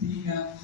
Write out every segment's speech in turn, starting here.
Argentina.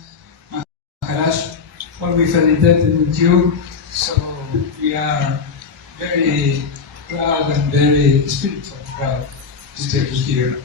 Maharaj, well, we fell indebted with you, so we are very proud and very spiritual proud to take you here.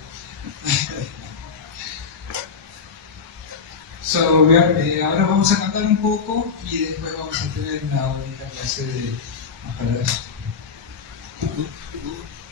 So, ahora vamos a cantar un poco y después vamos a tener una bonita clase de Maharaj. Who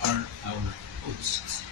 are our hosts?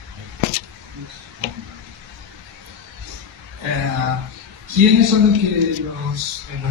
¿Quiénes son los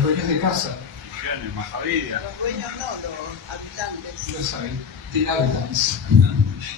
dueños de casa? Los dueños no, los habitantes. The inhabitants.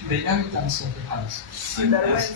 The inhabitants of the house. Sin vergüenza.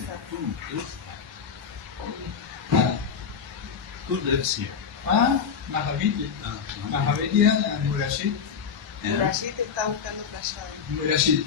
Who lives here? Mahaviri. Mahaviri and Murashid. Murashid está buscando playado. Murashid.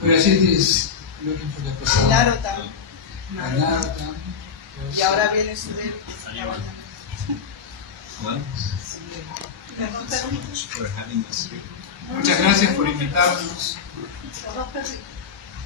Murashid is looking for the person. Narotam. Narotam. Y ahora viene su dedo. Well, for having us here. Muchas gracias por invitarnos.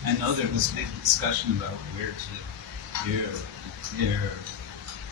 I know there was a big discussion about where to here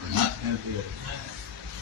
or not have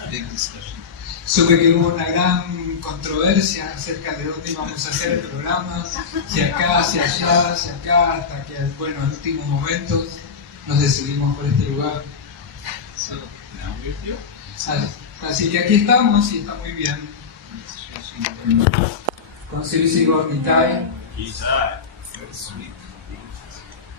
a big discussion. Supe que hubo una gran controversia acerca de dónde íbamos a hacer el programa, si acá, si allá, si acá, hasta que, bueno, en últimos momentos nos decidimos por este lugar. So now we're here. Así que aquí estamos y está muy bien. Con Sri Gornitai. Very sweet.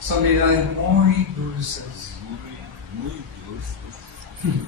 Soledades muy dulces. Muy dulces.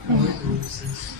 Muy dulces.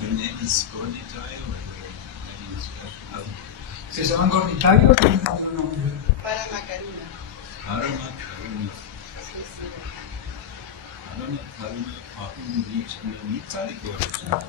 Your name is Gornitai or your name is special? ¿Se llaman Gornitai o tienen otro nombre? Para Macaruna. Karuna. Karuna Pakum Vichana Nitai Gornitai.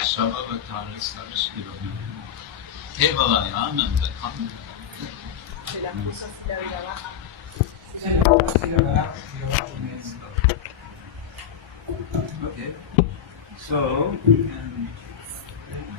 Shabhavatara Sarashkirana. Kevalayana Kama. Se la puso así la abajo. Okay. So we can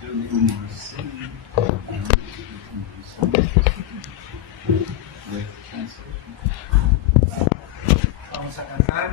do a little more singing. With translation. Vamos a cantar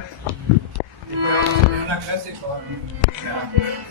y después vamos a tener una clase con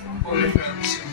un poco de traducción.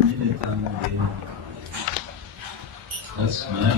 samanitam dena tasmai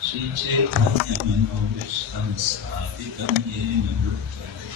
Shri Chaitanya Manobishtam Sthapitam Yena Bhutale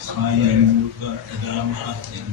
Swayam Rupa Adamatyam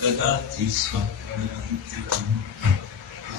Tadati Swakarantikam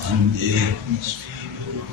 Andeham Shri Guru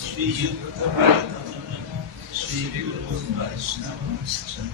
Shri Yukta Vaidamanam Shri Guru Vaishnavascha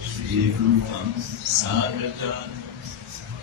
Shri Rupam Sarajan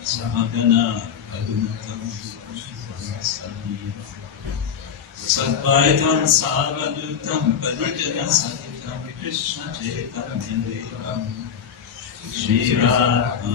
Sahagana Adunatam Sahim Sadvaitam Savadutam Padijana Sahitam Krishna-ksetra Shri Radha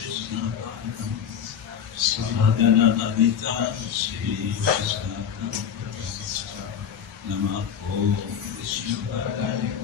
Krishna Padam Sadhana Adita Shri Krishna Nama Om Vishnu Padaya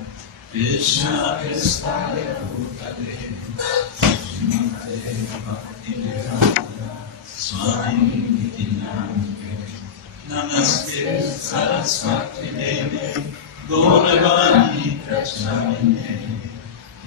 Krishna-ksetra Bhakti Swami Namaste Saraswati Devi Gauravani Prachamine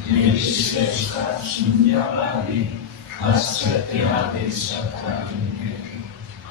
Nirvisheshta Shunyavadi Astratyadi Sakarine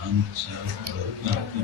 Ancha Prabhakti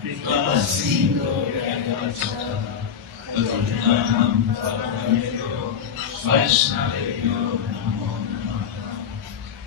Pripasindho Yagachata Pavitanam Paramayo Vaishnaveyo Namo Namaha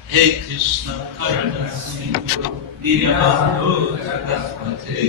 Hey Krishna Karna Sindhu Nirvano Jagapate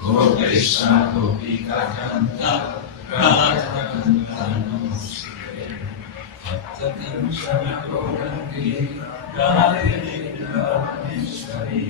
Gopesha Gopika Kanta Radha Kanta Namaste Bhattatam Shamagoranti Radhe Radhameshwari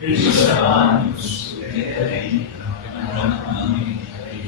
Vishwanusuderi Brahmani Hari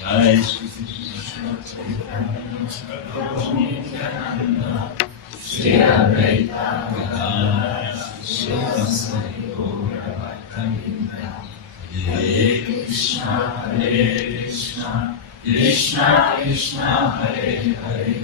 Jai Shri Krishna Chaitanya Prabhu Nityananda Shri Advaita Gadadhara Shri Hare Krishna, Krishna Krishna, Hare Hare,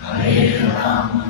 Hare Rama,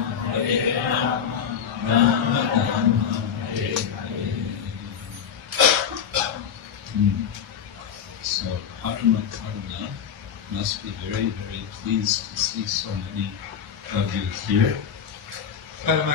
Rama Rama, Hare Hare. So Karma must be very, very pleased to see so many of you here. Parama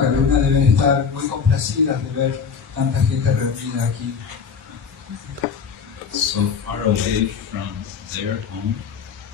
Karuna deben estar muy complacidas de ver tanta gente reunida aquí. So far away from their home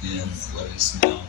in what is now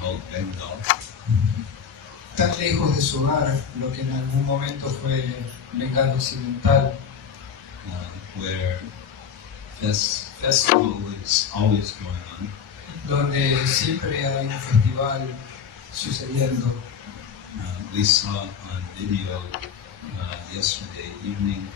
called Bengal. Tan lejos de su hogar, lo que en algún momento fue Bengala Occidental, where festival is always going on. donde siempre hay un festival sucediendo. We saw on video yesterday evening,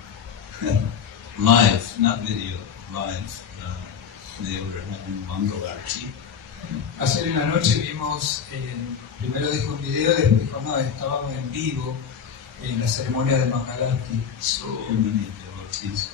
live, not video, live, they were having Mangal Arti. Ayer en la noche vimos, primero dijo un video y después dijo, no, estábamos en vivo en la ceremonia de Mangalarti. So many devotees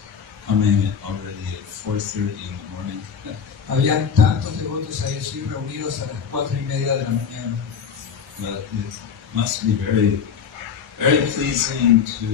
coming already at 4:30 in the morning. Habían tantos devotos ahí allí reunidos a las 4:30 de la mañana. But it must be very, very pleasing to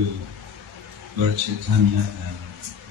Lord Chaitanya and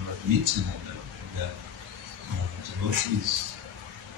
Lord Nityananda that devotees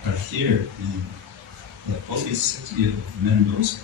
are here in the holy city of Mendoza.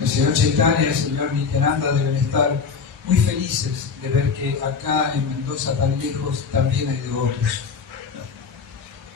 El señor Chaitanya y el señor Nityananda deben estar muy felices de ver que acá en Mendoza, tan lejos, también hay devotos.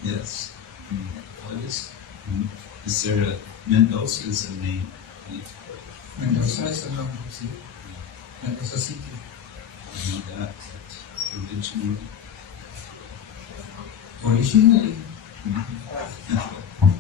Yes. What is there a Mendoza is a name? Right? Mendoza es el nombre, sí. Mendoza City. I know that Originally.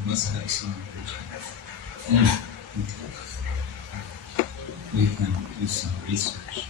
Must have some origin. Okay. We can do some research.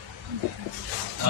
I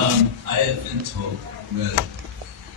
have been told that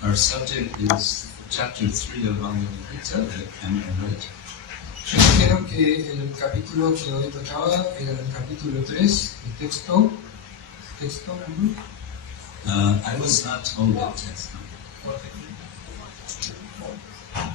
our subject is chapter 3 of Bhagavad-gita, that can be read. Yo dijeron que el capítulo que hoy tocaba era el capítulo 3, el texto, ¿no? I was not told the text.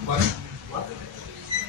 Bueno,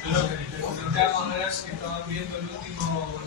Lo que les comentamos era que estaban viendo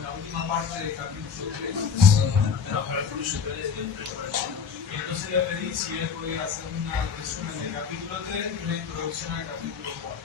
la última parte del capítulo 3. sí. No, para el curso 3 de preparación. Y entonces le pedí si él podía hacer una resumen del capítulo 3 y una introducción al capítulo 4.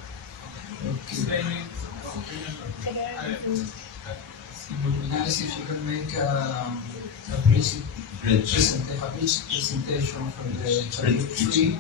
Luminaris, if you can make a bridge presentation from the chapter 3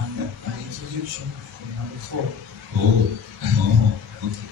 and an introduction from number 4. Okay.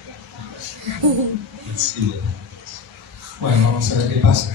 Let's see what happens. Bueno, vamos a ver qué pasa.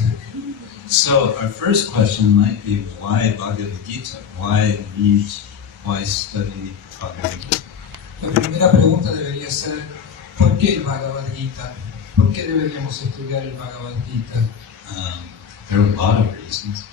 So our first question might be, why Bhagavad-gita? Why read? Why study Bhagavad-gita? La primera pregunta debería ser, ¿por qué el Bhagavad-gita? ¿Por qué deberíamos estudiar el Bhagavad-gita? There are a lot of reasons.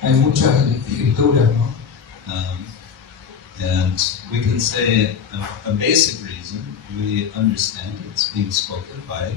Hay muchas escrituras, ¿no? And we can say a basic reason, we understand it's being spoken by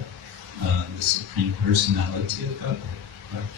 the Supreme Personality of God,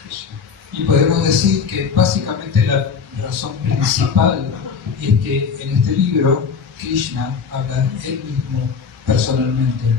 Krishna. Y podemos decir que básicamente la razón principal es que en este libro Krishna habla él mismo personalmente.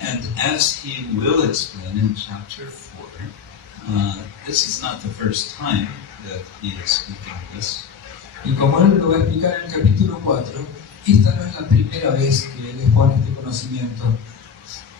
And as he will explain in chapter 4, this is not the first time that he is speaking this. Y como él lo va a explicar en el capítulo 4, esta no es la primera vez que él expone este conocimiento.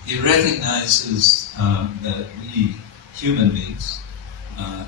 He recognizes that we human beings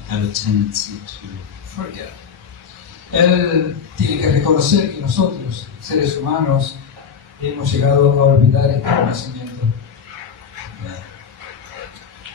have a tendency to forget. Él tiene que reconocer que nosotros, seres humanos, hemos llegado a olvidar este conocimiento.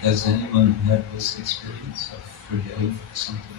Has anyone had this experience of forgetting something?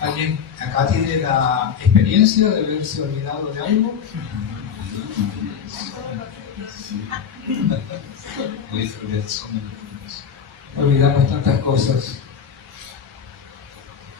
¿Alguien acá tiene la experiencia de haberse olvidado de algo? We forget so many things. Olvidamos tantas cosas.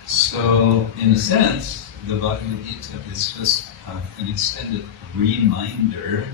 So, in a sense, the Bhagavad-gita is just an extended reminder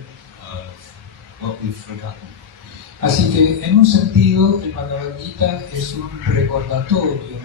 of what we've forgotten. Así que, en un sentido, el Bhagavad-gita es un recordatorio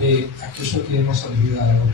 de aquello que hemos olvidado.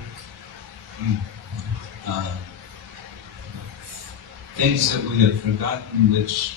Things that we have forgotten which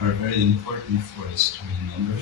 are very important for us to remember.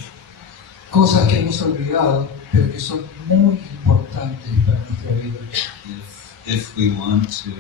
Cosas que hemos olvidado, pero que son muy importantes para nuestra vida. If we want to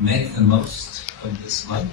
make the most of this life,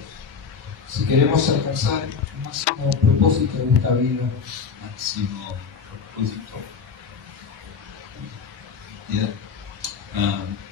si queremos alcanzar el máximo propósito de esta vida, máximo propósito. Yeah.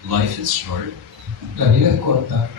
Life is short. La vida es corta.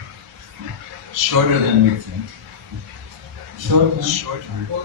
Shorter than we think. Shorter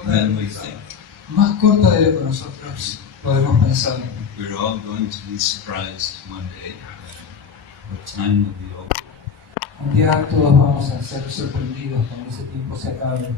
than we think. Más corta de lo que nosotros podemos pensar. We're all going to be surprised one day what time will be over. Un día todos vamos a ser sorprendidos cuando ese tiempo se acabe.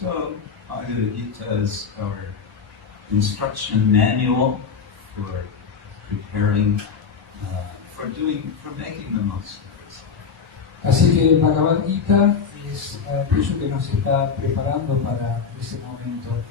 So, Bhagavad-gita is our instruction manual for preparing, for making the most of it. Así que el Bhagavad-gita es aquello que nos está preparando para ese momento,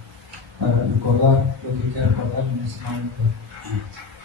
para recordar lo que hay que recordar en ese momento.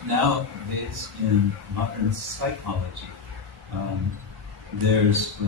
Nowadays, in modern psychology, there's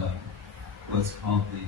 what's called the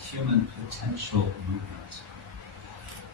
human potential movement.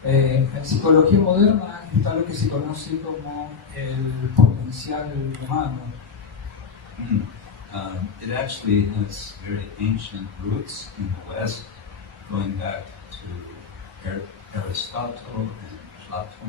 En psicología moderna está lo que se conoce como el potencial humano. It actually has very ancient roots in the West, going back to Aristotle and Plato.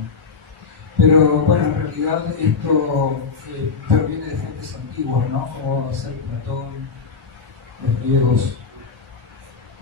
Pero bueno, en realidad esto proviene de fuentes antiguas, ¿no? Como ser Platón, los griegos.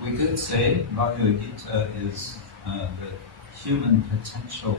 We could say Bhagavad-gita is the human potential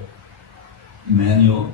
manual.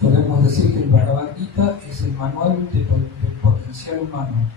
Podemos decir que el Bhagavad-gita es el manual del potencial humano.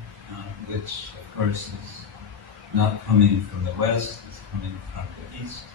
Which, of course, is not coming from the West, it's coming from the East.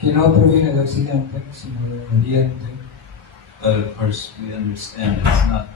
Que no proviene de Occidente, sino del Oriente. But of course, we understand it's not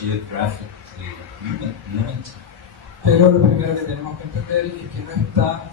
geographically limited. Pero lo primero que tenemos que entender es que no está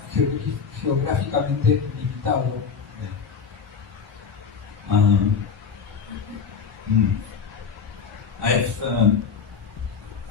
geográficamente limitado.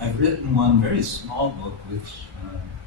I've written one very small book, which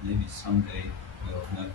maybe someday we'll have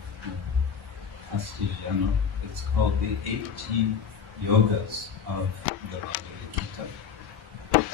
castellano. It's called the 18 yogas of the Bhagavad-gita.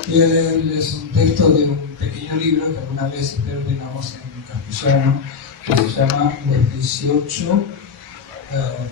Voy a leerles un texto de un pequeño libro que alguna vez espero tengamos en castellano, que se llama Los 18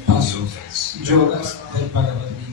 pasos, yogas del Bhagavad-gita.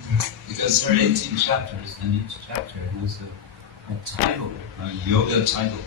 Because there are 18 chapters, and each chapter has a title, a yoga title.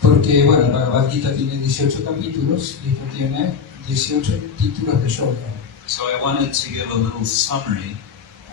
Porque, bueno, el Bhagavad-gita tiene 18 capítulos y esto tiene 18 títulos de yoga. So I wanted to give a little summary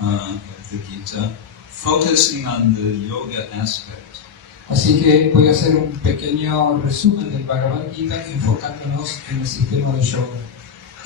of the Gita, focusing on the yoga aspect. Así que voy a hacer un pequeño resumen del Bhagavad-gita enfocándonos en el sistema de yoga.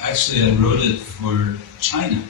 Actually, I wrote it for China.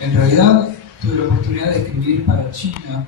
En realidad, tuve la oportunidad de escribir para China.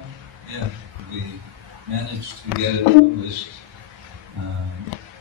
Yeah, we managed to get it published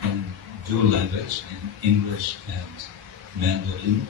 in dual language, in English and Mandarin.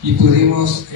Y pudimos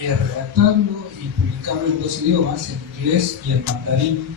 redactarlo y publicarlo en dos idiomas, en inglés y en mandarín.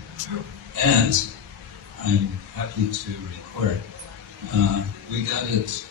And I'm happy to report we got it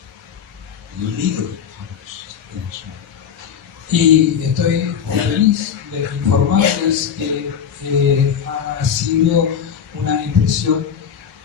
legally published in China. Y estoy feliz de informarles que ha sido una impresión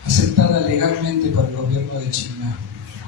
aceptada legalmente por el gobierno de China,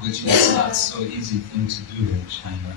Which is not so easy thing to do in China.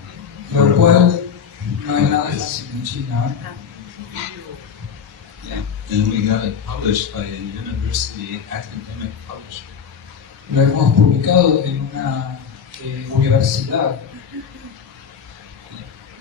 lo cual no es nada fácil en China. Yeah, and we got it published by a university academic publisher. Lo hemos publicado en una universidad,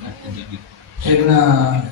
Academic. en una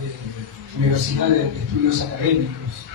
universidad de estudios académicos.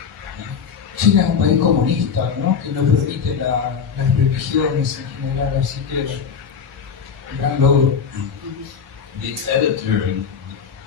China es un país comunista, ¿no?, que no permite las religiones en general, así que gran logro. The editor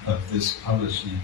of this publishing,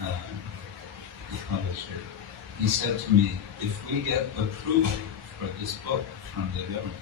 the publisher, he said to me, if we get approval for this book from the government,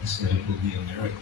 he said it will be a miracle.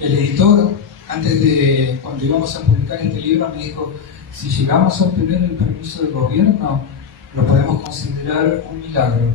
El editor, antes de cuando íbamos a publicar este libro, me dijo, si llegamos a obtener el permiso del gobierno, lo podemos considerar un milagro.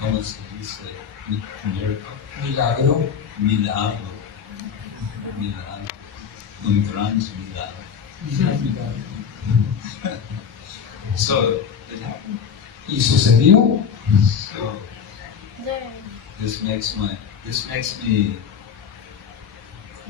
¿Cómo se dice? Miracle? Milagro. Milagro. Milagro. Un gran milagro. So, it happened. Y sucedió. So, this makes me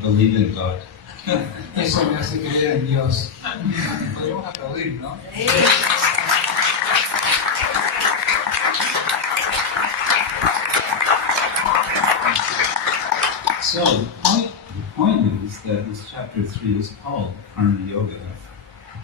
believe in God. Eso me hace creer en Dios. Podríamos aplaudir, ¿no? So, the point is that this chapter 3 is called Karma Yoga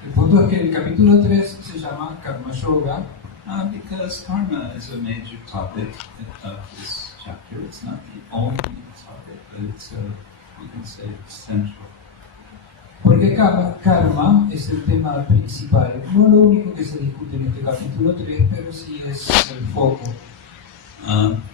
El punto es que el capítulo 3 se llama Karma Yoga because karma is a major topic of this chapter. It's not the only topic, but it's you can say it's central. porque karma es el tema principal, no lo único que se discute en este capítulo 3, pero sí es el foco.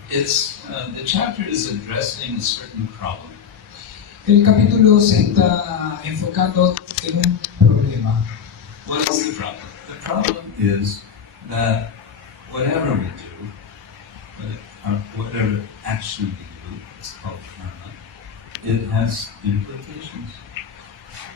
The chapter is addressing a certain problem. El capítulo se está enfocando en un problema. What is the problem? The problem is that whatever we do, or whatever action we do, it's called karma, it has implications.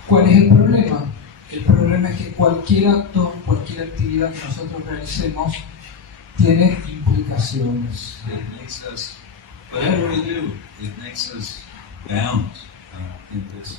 ¿Cuál es el problema? El problema es que cualquier acto, cualquier actividad que nosotros realicemos tiene implicaciones. It makes us, whatever we do, it makes us bound in this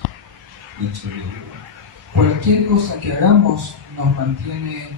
material world. Cualquier cosa que hagamos nos mantiene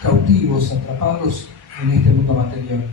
cautivos, atrapados en este mundo material.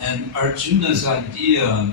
And Arjuna's idea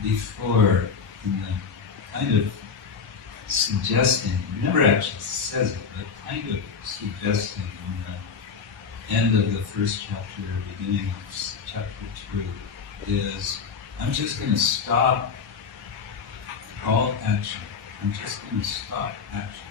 before, in the kind of suggesting, he never actually says it, but kind of suggesting in the end of the first chapter, beginning of chapter 2, is I'm just going to stop all action. I'm just going to stop action.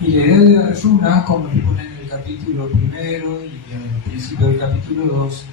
Y la idea de Arjuna, como lo pone en el capítulo 1 y en el principio del capítulo 2,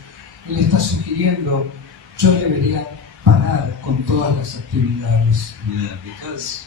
él está sugiriendo, yo debería parar con todas las actividades. Yeah, because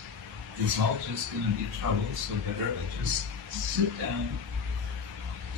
it's all just going to be trouble, so better I just sit down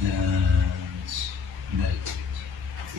and meditate.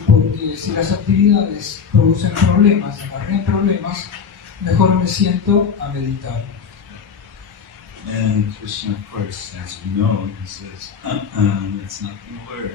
Porque si las actividades producen problemas, acarrean problemas, mejor me siento a meditar. And Krishna, of course, as we know, he says, it's not going to work.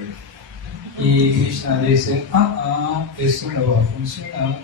Y Krishna le dice, eso no va a funcionar.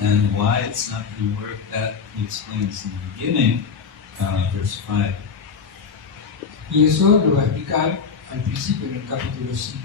And why it's not going to work, that he explains in the beginning, verse 5. Y eso lo va a explicar al principio, en el capítulo 5.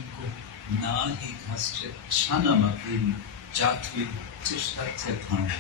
Nahi kaschit kshanamapi jatvi tishtate karma.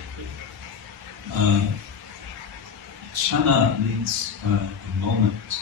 Kshana means a moment.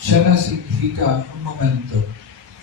Shana significa un momento.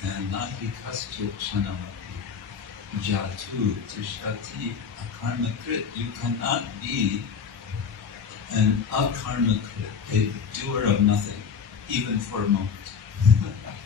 And nahi kaschit kshanamapi jatu tishtati akarmakrit. You cannot be an akarmakrit, a doer of nothing, even for a moment.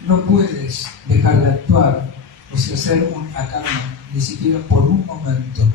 No puedes dejar de actuar, o sea, ser un akarma, ni siquiera por un momento.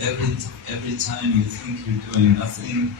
Every time you think you're doing nothing,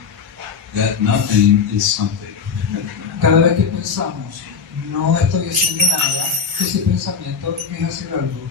that nothing is something. Cada vez que pensamos, no estoy haciendo nada, ese pensamiento es hacer algo.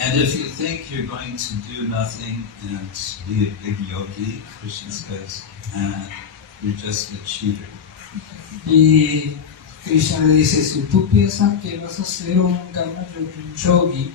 And if you think you're going to do nothing and be a big yogi, Krishna says, you're just a cheater. Y Krishna le dice, si tú piensas que vas a ser un karma yogi,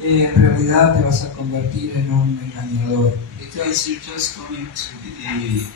en realidad te vas a convertir en un engañador. Because you're just going to be,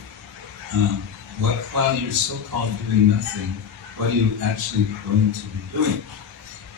while you're so-called doing nothing, what are you actually going to be doing?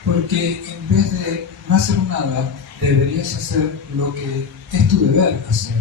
Porque en vez de no hacer nada, deberías hacer lo que es tu deber hacer.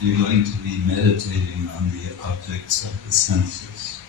You're going to be meditating on the objects of the senses.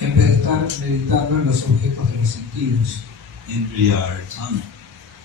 En vez de estar meditando en los objetos de los sentidos. Indriyartana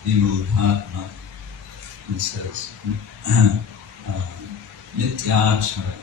vimudhatma. It says, nityachara.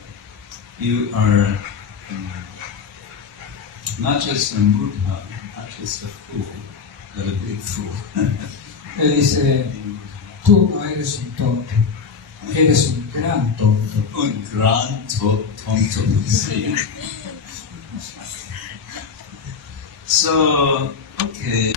You are not just a mudha, not just a fool, but a big fool. Él dice, tú no eres un tonto, eres un gran tonto. Un gran tonto. Sí. So, okay,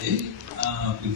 we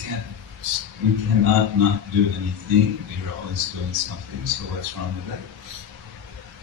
cannot not do anything. We're always doing something. So what's wrong with that?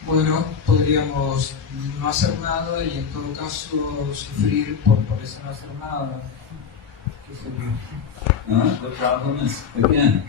Bueno, podríamos no hacer nada y en todo caso sufrir por eso no hacer nada. ¿Qué sería? The problem is, again,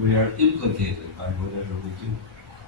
we are implicated by whatever we do.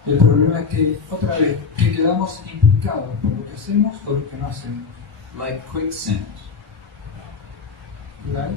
El problema es que, otra vez, que quedamos implicados por lo que hacemos o lo que no hacemos. Like quicksand. ¿Verdad?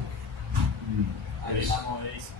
Arena movediza.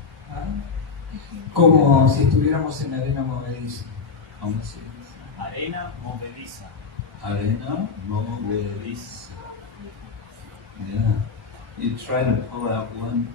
Como si estuviéramos en arena movediza. ¿Cómo se dice? Arena movediza. Arena movediza. Yeah. You try to pull out one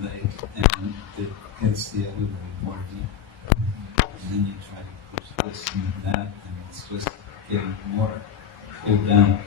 leg and it gets the other leg more deep. And then you try to push this and that and it's just getting more pulled down.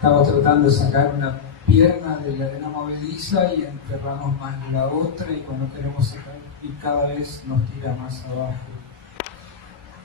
Estamos tratando de sacar una pierna de la arena movediza y enterramos más la otra y cuando queremos sacar y cada vez nos tira más abajo.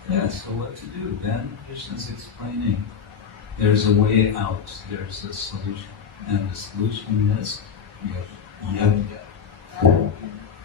Yeah, so what to do? Then Krishna's explaining there's a way out, there's a solution. And the solution is yoga.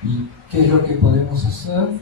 ¿Y qué es lo que podemos hacer?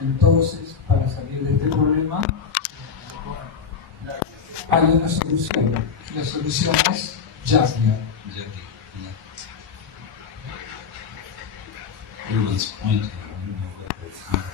Entonces, para salir de este problema, hay una solución. La solución es yajna. Yogi. Yeah. Everyone's pointing. I don't know what they're saying.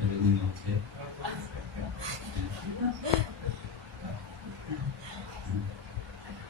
Everything okay?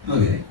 Okay.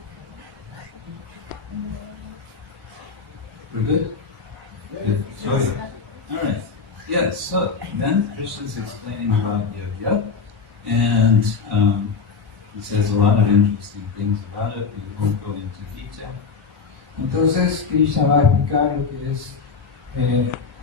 We're good? Good. Okay. All right. Yes, so then Krishna's explaining about yoga, and he says a lot of interesting things about it. We won't go into detail. Entonces, Krishna va a explicar lo que es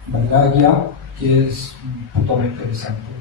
Bhagavad-gita, que es un punto muy interesante.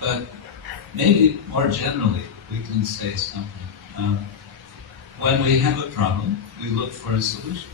But maybe more generally, we can say something. When we have a problem, we look for a solution.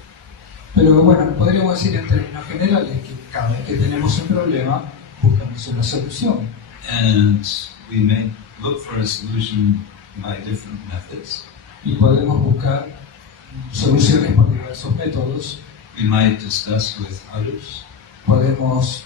Pero bueno, podríamos decir en términos generales que cada vez que tenemos un problema, buscamos una solución. And we may look for a solution by different methods. Y podemos buscar soluciones por diversos métodos. We might discuss with others podemos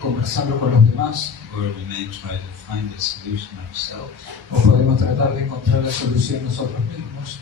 conversarlo con los demás, or we may try to find a solution ourselves. o podemos tratar de encontrar la solución nosotros mismos.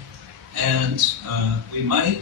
And we might,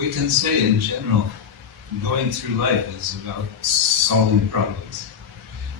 we can say in general, going through life is about solving problems.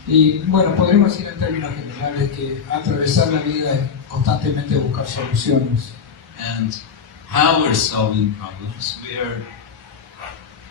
Y bueno, podríamos decir en términos generales que atravesar la vida es constantemente buscar soluciones. And how we're solving problems, we are,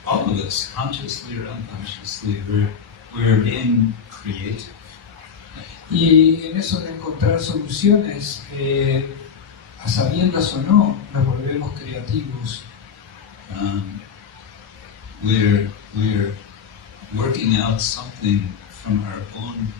all of us, consciously or unconsciously, we're being creative. Y en eso de encontrar soluciones, a sabiendas o no, nos volvemos creativos. We're working out something from our own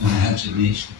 imagination.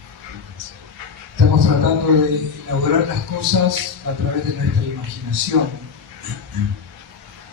Estamos tratando de elaborar las cosas a través de nuestra imaginación.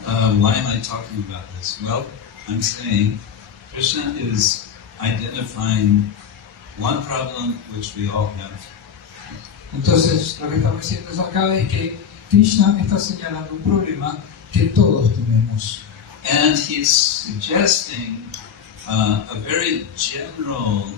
Why am I talking about this? Well, I'm saying Krishna is identifying one problem which we all have. Entonces, lo que estamos diciendo acá es que Krishna está señalando un problema que todos tenemos. And he's suggesting a very general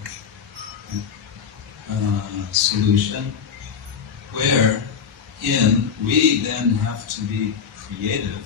solution wherein we then have to be creative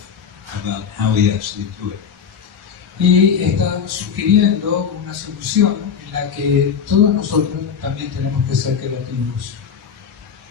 about how we actually do it. Y está sugiriendo una solución en la que todos nosotros también tenemos que ser creativos.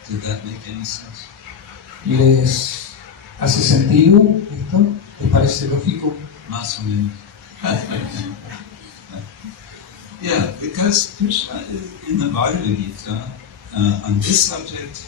Did that make any sense? ¿Les hace sentido esto? ¿Les parece lógico? Más o menos. Yeah, because Krishna in the Bhagavad-gita, on this subject,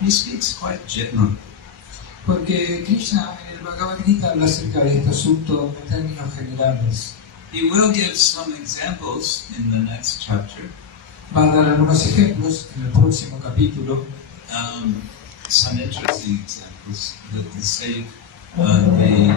he speaks quite generally. Porque Krishna en el Bhagavad-gita habla acerca de este asunto en términos generales. He will give some examples in the next chapter, Va a dar algunos ejemplos en el próximo capítulo, some interesting examples that say the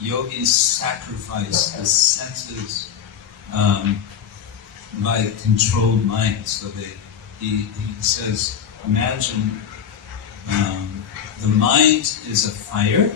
yogis sacrifice the senses by controlled mind. So he says, imagine the mind is a fire.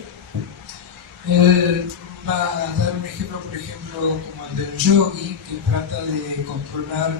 Él va a dar un ejemplo, por ejemplo, como el del yogi, que trata de controlar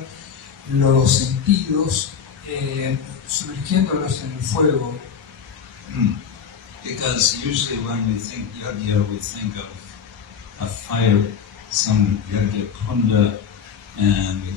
los sentidos, sumergiéndolos en el fuego. Because usually when we think yajna, we think of a fire, some yajna kunda, and we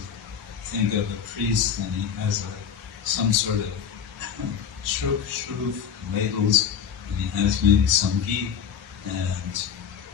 think of a priest and he has some sort of shroof, ladles, and he has maybe some ghee, and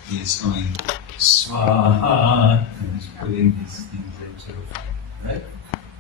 he's going swaha, and he's putting these things into the fire, right?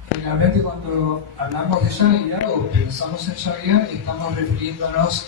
Generalmente cuando hablamos de yagya o pensamos en yagya, estamos refiriéndonos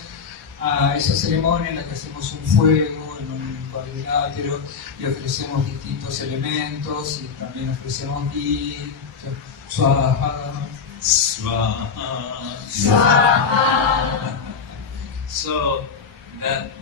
a esa ceremonia en la que hacemos un fuego en un cuadrilátero y ofrecemos distintos elementos y también ofrecemos ghee, swaha. Swaha. So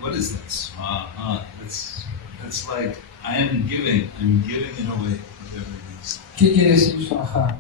what is that? Swaha. That's like I'm giving it away, whatever it is. ¿Qué quiere decir swaha?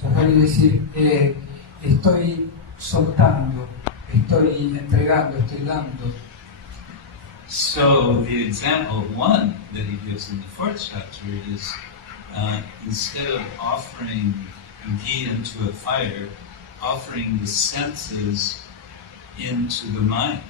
Swaha quiere decir estoy soltando, estoy entregando, estoy dando. So the example one that he gives in the fourth chapter is instead of offering ghee into a fire, offering the senses into the mind,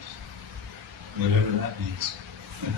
whatever that means.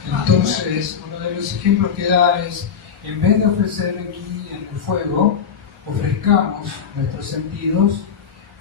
Entonces, uno de los ejemplos que da es, en vez de ofrecer ghee en el fuego, ofrezcamos nuestros sentidos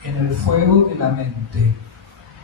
en el fuego de la mente.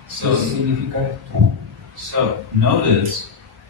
So, ¿Qué significa esto? so notice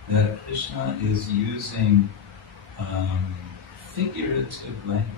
that Krishna is using figurative language.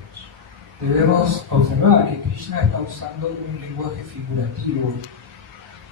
Debemos observar que Krishna está usando un lenguaje figurativo,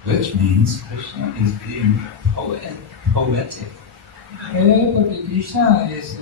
Which means Krishna is being poetic. porque Krishna es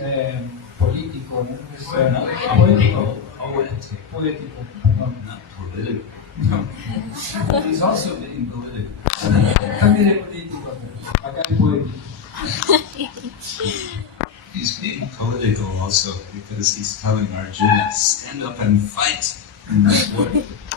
político, ¿no? Es Not poético, poetic, poético, perdón. not political. No. He's also being political. También es político, pero acá es poético. He's being political also because he's telling Arjuna, stand up and fight in this war.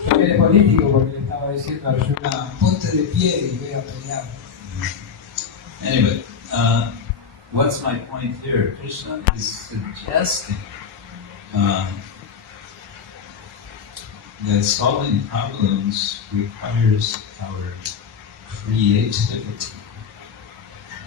También es político porque le estaba diciendo a Arjuna, ponte de pie y ve a pelear. Anyway, what's my point here? Krishna is suggesting that solving problems requires our creativity.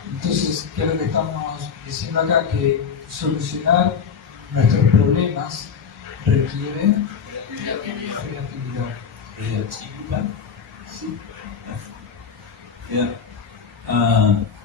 Entonces, ¿qué es lo que estamos diciendo acá? Que solucionar nuestros problemas requiere creatividad. Creativity. See? Yeah.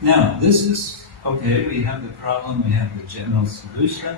Now, this is, okay, we have the problem, we have the general solution.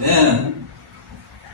Then,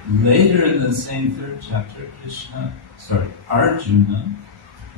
later in the same third chapter, Arjuna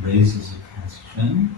raises a question.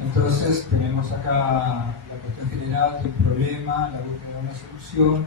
Entonces tenemos acá la cuestión general del problema, la búsqueda de una solución,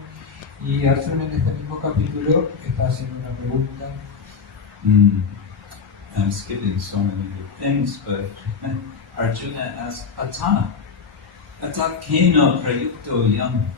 y Arjuna en este mismo capítulo está haciendo una pregunta. I'm skipping so many good things, but Arjuna asks, Ata kena prayukto yam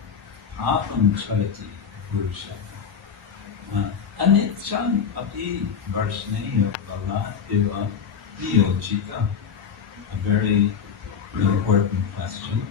apam charati purusha. Anitcham api varshneya bala eva niyojita. A very important question.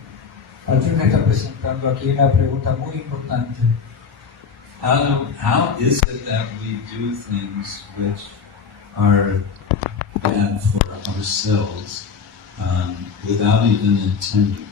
Arjuna está presentando aquí una pregunta muy importante. How is it that we do things which are bad for ourselves without even intending it?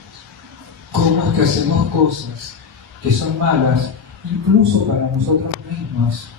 ¿Cómo es que hacemos cosas que son malas incluso para nosotros mismos,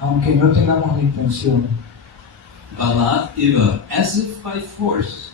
aunque no tengamos la intención? Balat iva, as if by force.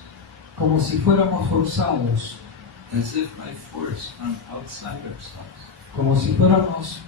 Como si fuéramos forzados. As if by force from outside ourselves. Como si fuéramos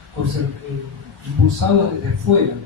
impulsados desde fuera.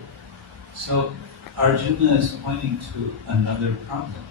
So Arjuna is pointing to another problem.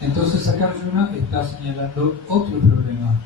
Entonces acá Arjuna está señalando otro problema.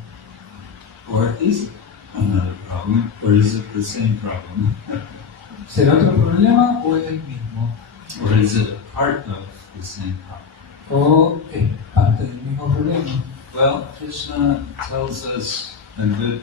Or is it another problem? Or is it the same problem? ¿Será otro problema o es el mismo? Or is it a part of the same problem? ¿O es parte del mismo problema? Well, Krishna tells us a good,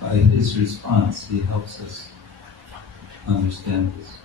by his response, he helps us understand this.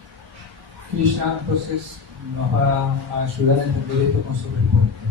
Krishna entonces nos va a ayudar a entender esto con su respuesta.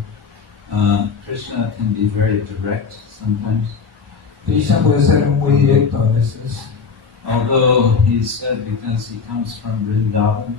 Krishna can be very direct sometimes. Krishna puede ser muy directo a veces. Although he said because he comes from Vrindavan,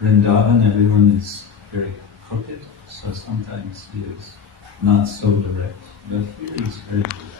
everyone is very crooked, so sometimes he is not so direct, but here he's very direct.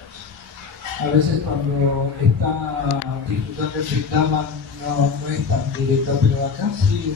A veces cuando está disfrutando de Vrindavan no es tan directo, pero acá sí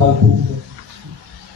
va al punto.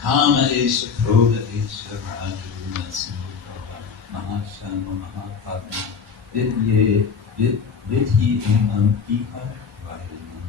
Kama esha krodha esha rajaguna samudbhava mahashama mahapadma vidhi imam iha vayana.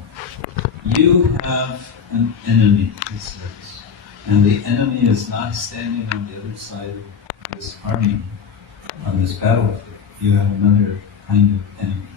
You have an enemy, he says, and the enemy is not standing on the other side of this army, on this battlefield. You have another kind of enemy.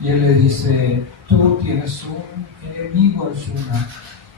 Y él le dice, tú tienes un enemigo, Arjuna,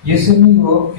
y ese enemigo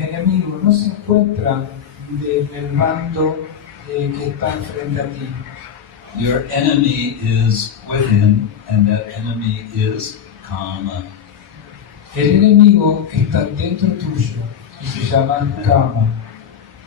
no se encuentra en el bando que está enfrente a ti. Your enemy is within, and that enemy is kama. El enemigo está dentro tuyo y se llama Kama.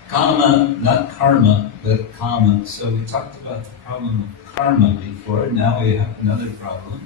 Kama, not karma, but kama. So we talked about the problem of karma before, now we have another problem,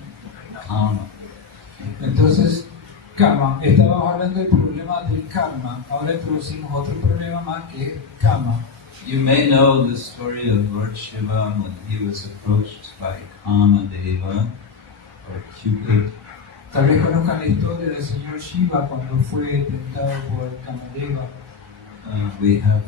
kama. Entonces, Kama, estábamos hablando del problema del karma, ahora introducimos otro problema más que es Kama. You may know the story of Lord Shiva when he was approached by Kamadeva, or Cupid. Tal vez conozcan la historia del señor Shiva cuando fue tentado por Kamadeva. We have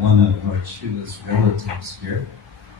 one of Lord Shiva's relatives here.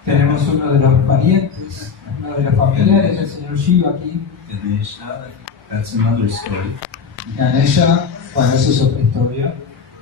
Tenemos uno de los parientes, uno de los familiares del señor Shiva aquí. Ganesha, that's another story. Ganesha, bueno, eso es otra historia.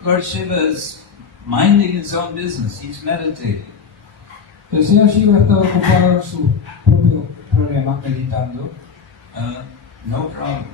Lord Shiva is minding his own business, he's meditating. El señor Shiva estaba ocupado en su propio problema, meditando. No problem.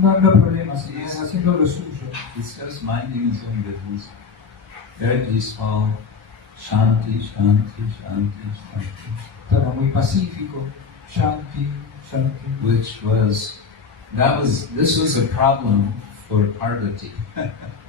No problema, sino haciendo lo suyo. He's just minding his own business. Very peaceful. Shanti, shanti, shanti, shanti. Estaba muy pacífico. Shanti, shanti. This was a problem for Parvati.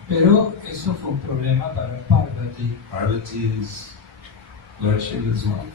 Pero eso fue un problema para Parvati. Parvati. Parvati is Lord Shiva's wife.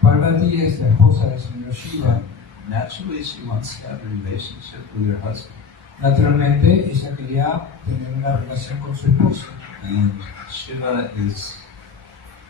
Parvati es la esposa del señor Shiva. Naturally, she wants to have a relationship with her husband. Naturalmente, ella quería tener una relación con su esposo. And Shiva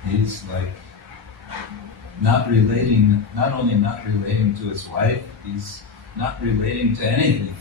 he's like not only not relating to his wife, he's not relating to anything.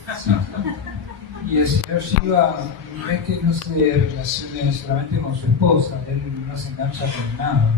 Y el señor Shiva no es que no se relacione solamente con su esposa, él no se engancha con nada.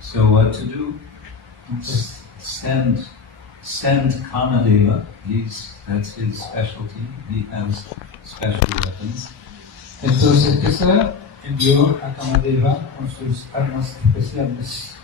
So what to do? Entonces, Send Kamadeva. That's his specialty. He has special weapons. entonces Krishna envió a Kamadeva con sus armas especiales.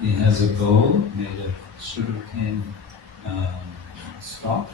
He has a bow made of sugarcane stalk.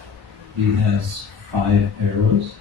He has 5 arrows.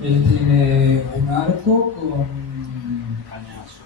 Él tiene un arco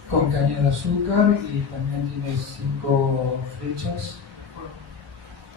con caña de azúcar y también tiene 5 flechas.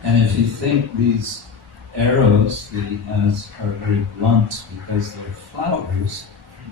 And if you think these arrows that he has are very blunt because they're flowers,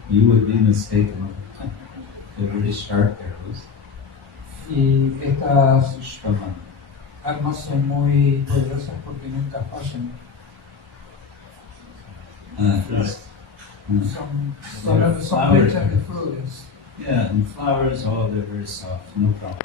you would be mistaken. They're very sharp arrows. Y estas armas son muy poderosas porque nunca fallan. Son flechas de flores. Yeah, and flowers, they're very soft, no problem.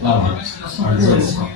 Flowers are very soft.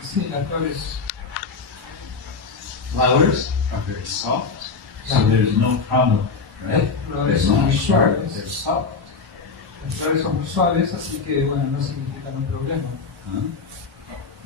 Sí, las flores. Flowers are very soft, so there's no problem, right? They're not sharp, they're soft. Las flores son muy suaves, así que bueno, no significan un problema.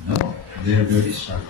No, they're very sharp.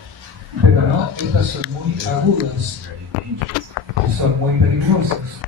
Pero no, estas son muy agudas Very dangerous. y son muy peligrosas.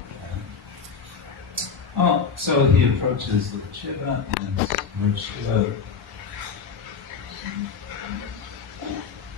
So he approaches Lord Shiva, and Lord Shiva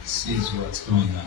sees what's going on.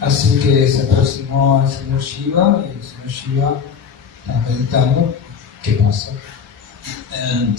Así que se aproximó al señor Shiva y el señor Shiva está meditando qué pasa. And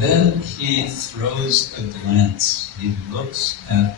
then he throws a glance. He looks at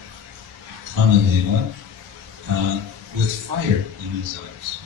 Kamadeva with fire in his eyes.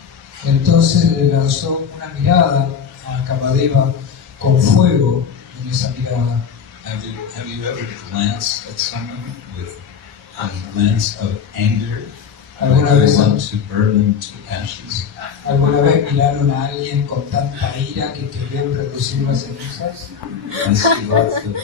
Entonces le lanzó una mirada a Kamadeva con fuego en esa mirada. Have you ever glanced at someone with a glance of anger? ¿Alguna vez, want to burn them to ashes? ¿Alguna vez miraron a alguien con tanta ira que querían reducirlo a cenizas? I see lots of.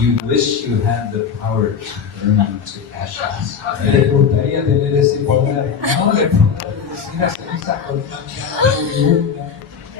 You wish you had the power to burn them to ashes. Les Right? gustaría tener ese poder, ¿no? De poder reducir a cenizas con una mirada furibunda.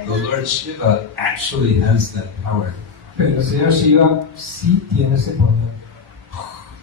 The Lord Shiva actually has that power. Pero el señor Shiva sí tiene ese poder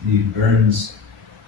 He burns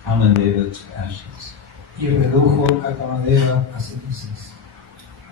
Kamadeva to ashes. y redujo a Kamadeva a cenizas.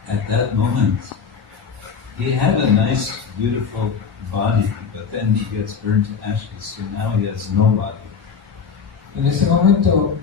At that moment, he had a nice, beautiful body, but then he gets burned to ashes, so now he has no body. En ese momento,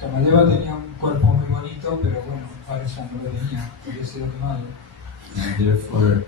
Kamadeva tenía un cuerpo muy bonito, pero bueno, ahora ya no lo tenía, había sido quemado. And therefore,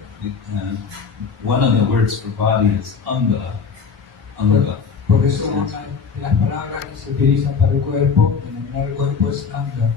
one of the words for body is anga. Anga. Por eso una de las palabras que se utilizan para el cuerpo, denominar el cuerpo es anga.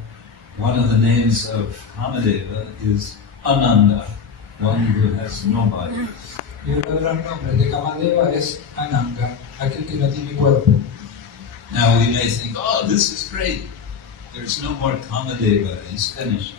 One of the names of Kamadeva is Ananda, one who has no body. Y uno de los nombres de Kamadeva es Ananga, aquel que no tiene cuerpo. Now we may think, oh, this is great. There's no more Kamadeva, he's finished.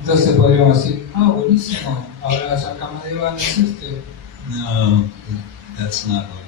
Entonces podríamos decir, buenísimo, ahora ya Kamadeva no existe. No, that's not what,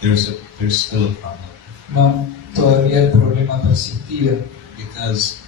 there's still a problem. No, todavía el problema persistía. Because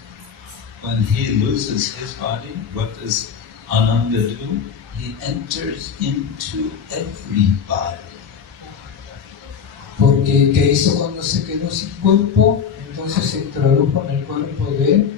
when he loses his body, what does Ananda do? He enters into every body. Porque ¿qué hizo cuando se quedó sin cuerpo? Entonces se introdujo en el cuerpo de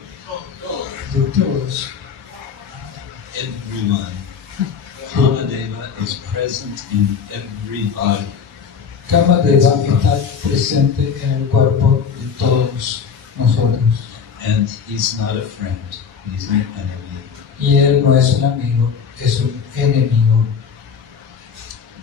todos. Everyone. Kamadeva is present in every body. Kamadeva está presente en el cuerpo de todos nosotros. And he's not a friend, he's an enemy. Y él no es un amigo, es un enemigo.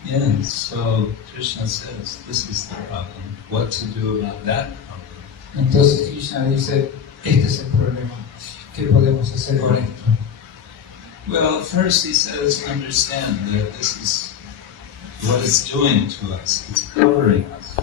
Yeah, so Krishna says, this is the problem. What to do about that problem? Entonces Krishna dice, este es el problema. ¿Qué podemos hacer con esto? Well, first he says, understand that this is what it's doing to us. It's covering us.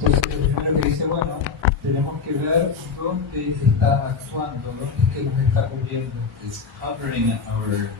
Entonces lo primero que dice, bueno, tenemos que ver dónde está actuando, dónde es que nos está cubriendo. It's covering our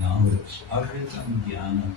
knowledge. Avritam jnana.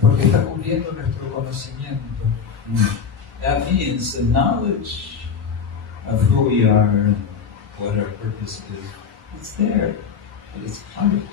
Porque está cubriendo nuestro conocimiento. That means the knowledge of who we are and what our purpose is, it's there, but it's covered.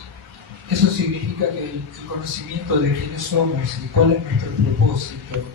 Eso significa que el conocimiento de quiénes somos y cuál es nuestro propósito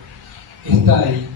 está ahí,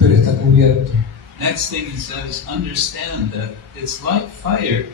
pero está cubierto. Next thing he says, understand that it's like fire,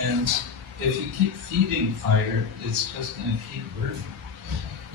and if you keep feeding fire, it's just going to keep burning.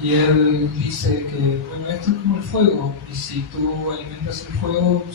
Y él dice que, bueno, esto es como el fuego, y si tú alimentas el fuego,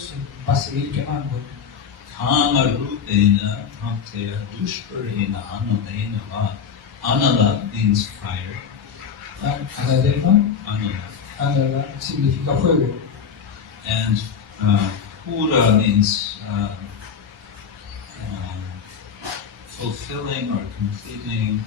va a seguir quemando. Kama rupena bhakteya dushparena anadena va. Anala means fire. Anadema, Anala. anala significa fuego. And pura means fulfilling or completing.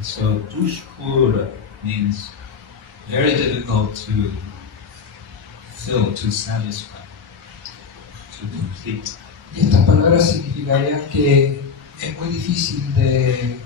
So dushpura means very difficult to fill, to satisfy, to complete. Y estas palabras significarían que es muy difícil de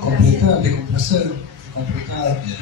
completar, de complacer, de completar. Yeah.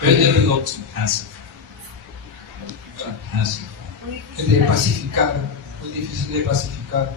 Very difficult to pacify. To pacify. De pacificar, muy difícil de pacificar.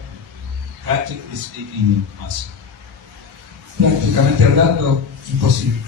Practically speaking, impossible. Prácticamente hablando, imposible.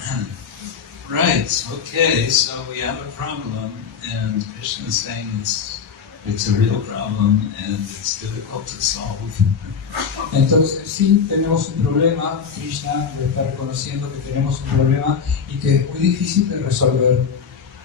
Right, okay, so we have a problem, and Krishna is saying it's a real problem and it's difficult to solve. Entonces sí, tenemos un problema. Krishna está reconociendo que tenemos un problema y que es muy difícil de resolver.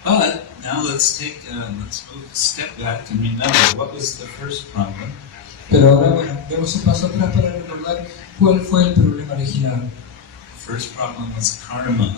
But now let's move a step back and remember what was the first problem. Pero ahora, bueno, demos un paso atrás para recordar cuál fue el problema original. First problem was karma.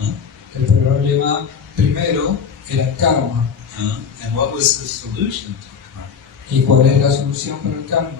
El problema primero era karma. And what was the solution to karma? ¿Y cuál es la solución para el karma?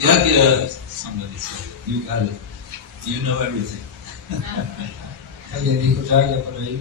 Yagya, somebody said, you got it. You know everything. Alguien dijo yagya por ahí.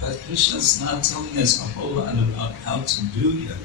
But Krishna's not telling us a whole lot about how to do yagya.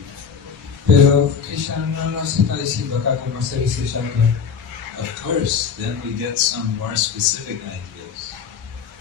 Pero Krishna no nos está diciendo acá cómo hacer ese yagya. Of course, then we get some more specific ideas.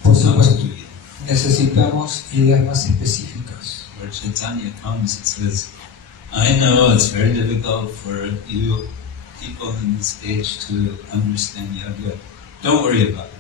Por How to supuesto, do yagya. necesitamos ideas más específicas. Where Chaitanya comes, it says, I know it's very difficult for you people in this age to understand yoga. Don't worry about it.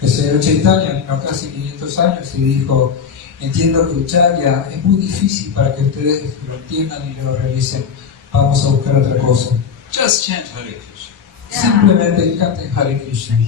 El señor Chaitanya vino acá hace 500 años y dijo, entiendo que el yagya es muy difícil para que ustedes lo entiendan y lo realicen. Vamos a buscar otra cosa. Just chant Hare Krishna. Simplemente canten Hare Krishna.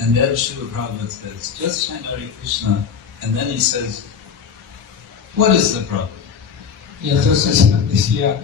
And then Srila Prabhupada says, just chant Hare Krishna. And then he says, what is the problem? Y entonces decía,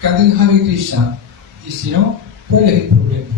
canten Hare Krishna. Y si no, ¿cuál es el problema?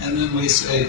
And then we say,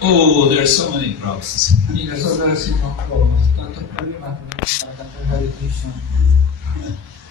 oh, there are so many problems. Y nosotros decimos, oh, tantos problemas tenemos para cantar Hare Krishna.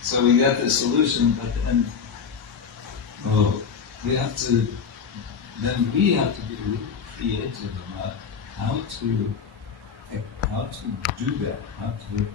So we got the solution, but then, we have to be really creative about how to do that, how to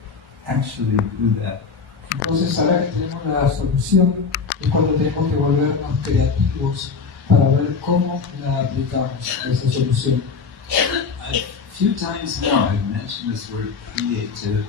actually do that. Entonces ahora que tenemos la solución es cuando tenemos que volvernos creativos para ver cómo la aplicamos esa solución. A few times now I've mentioned this word creativity,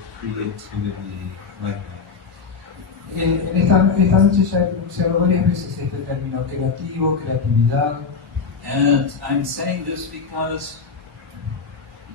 like that. En esta noche ya he pronunciado varias veces este término creativo, creatividad. And I'm saying this because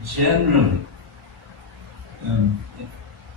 generally,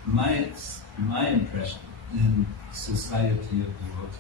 my impression in society of devotees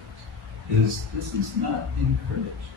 is this is not encouraged.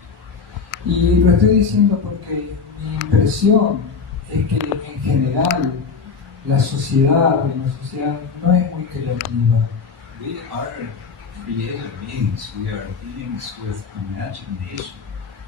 Y lo estoy diciendo porque mi impresión es que en general la sociedad no es muy creativa. we are creative beings. We are beings with imagination.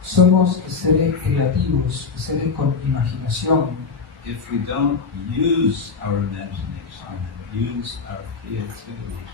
Somos seres creativos, seres con imaginación. If we don't use our imagination and use our creativity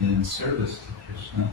in service to Krishna,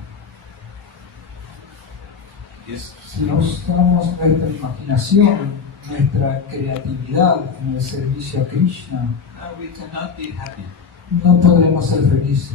Si no usamos nuestra imaginación, nuestra creatividad en el servicio a Krishna, we cannot be happy. no podremos ser felices.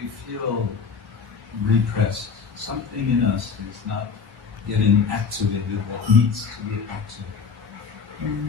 We feel repressed. Something in us is not getting activated that needs to be activated.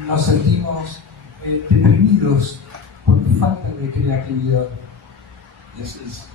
Nos sentimos deprimidos por falta de creatividad. This is,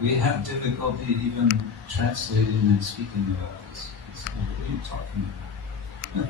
we have difficulty even translating and speaking about this. What are you talking about?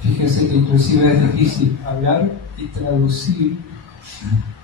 Fíjense que inclusive es difícil hablar y traducir,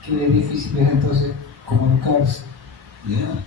que difícil es entonces comunicarse. Yeah.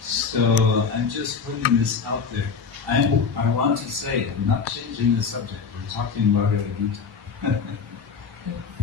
So I'm just putting this out there. I want to say, I'm not changing the subject. We're talking Bhagavad-gita.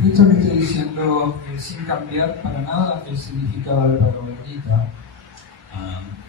Esto le estoy diciendo sin cambiar para nada el significado del Bhagavad-gita.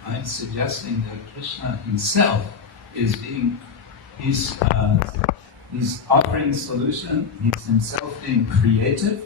I'm suggesting that Krishna himself is he's offering a solution. He's himself being creative.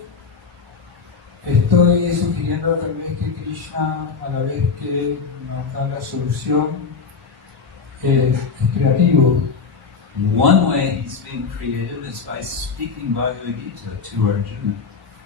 Estoy sugiriendo tal vez que Krishna, a la vez que nos da la solución, es creativo. One way he's being creative is by speaking Bhagavad-gita to Arjuna.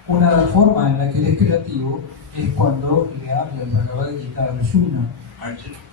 Una forma en la que él es creativo es cuando le habla el Bhagavad-gita a Arjuna.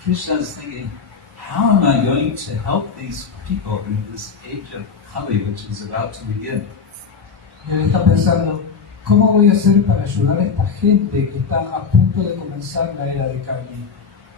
Krishna is thinking, how am I going to help these people in this age of Kali, which is about to begin? Y él está pensando, ¿cómo voy a hacer para ayudar a esta gente que está a punto de comenzar la era de Kali?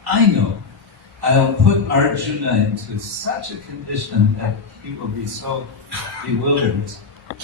I know. I'll put Arjuna into such a condition that he will be so bewildered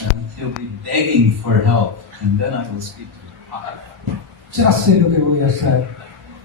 and he'll be begging for help, and then I will speak to him. Ya sé lo que voy a hacer.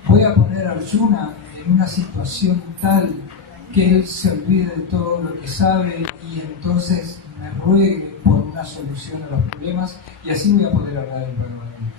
Voy a poner a Arjuna en una situación tal que él se olvide de todo lo que sabe y entonces me ruegue por una solución a los problemas y así voy a poder hablar del Bhagavad-gita.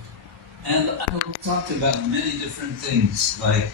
And I will talk about many different things like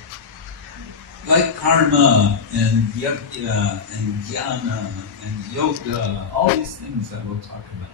karma and yajna and jnana and yoga, all these things I will talk about.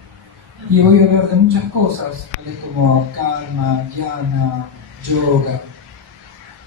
Y voy a hablar de muchas cosas, tales como karma, jnana, yoga.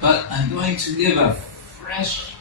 But I'm going to give a fresh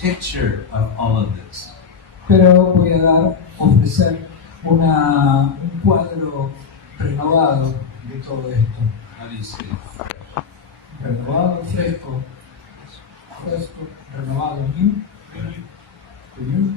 picture of all of this. Pero voy a ofrecer un cuadro renovado de todo esto. How do you say fresh? Renovado, fresco, renovado, new.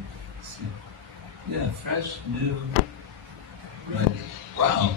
Yeah, fresh, new. Like, wow.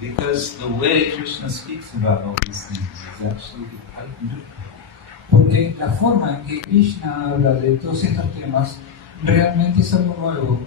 Because the way Krishna speaks about all these things is actually quite new. Porque la forma en que Krishna habla de todos estos temas realmente es algo nuevo.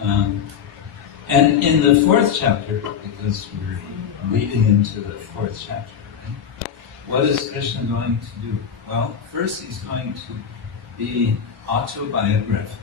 And in the fourth chapter, because we're leading into the fourth chapter, right? What is Krishna going to do? Well, first he's going to be autobiographical.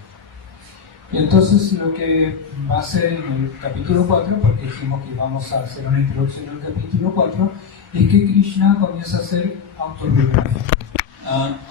Y entonces lo que va a hacer en el capítulo 4, porque dijimos que vamos a hacer una introducción en el capítulo 4, es que Krishna comienza a ser autobiográfico.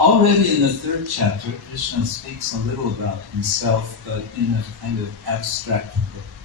Already in the third chapter, Krishna speaks a little about himself, but in a kind of abstract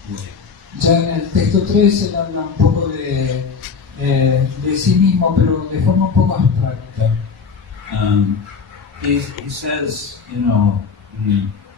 way. Ya en el texto 3 él habla un poco de sí mismo, pero de forma un poco abstracta. He says, you know,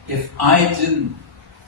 if I didn't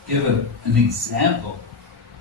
give an example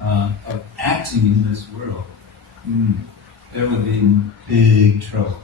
of acting in this world, there would be big trouble.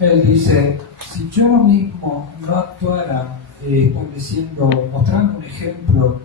Él dice, si yo mismo no actuara mostrando un ejemplo,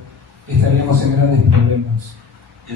estaríamos en grandes problemas. So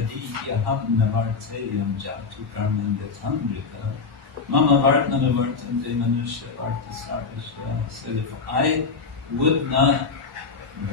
if I would not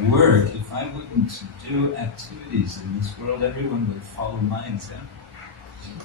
work, if I wouldn't do activities in this world, everyone would follow my example.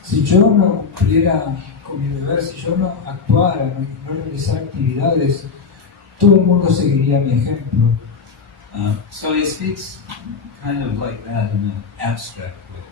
Si yo no cumpliera con mi deber, si yo no actuara, no realizara actividades, todo el mundo seguiría mi ejemplo. So he speaks kind of like that in an abstract way.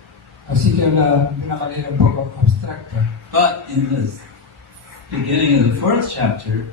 Así que habla de una manera un poco abstracta. But in the beginning of the 4th chapter,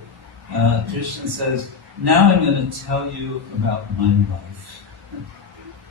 Krishna says, now I'm going to tell you about my life.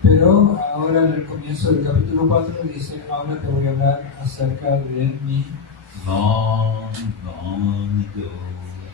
Pero ahora en el comienzo del capítulo 4 dice, ahora te voy a hablar acerca de mi Long, long ago,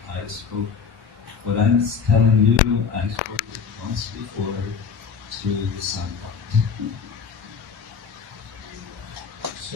I spoke. What I'm telling you, I spoke it once before to the sunlight.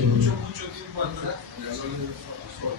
Mucho tiempo atrás le habló de sol.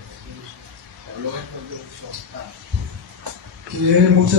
Le habló esto del sol. que mucho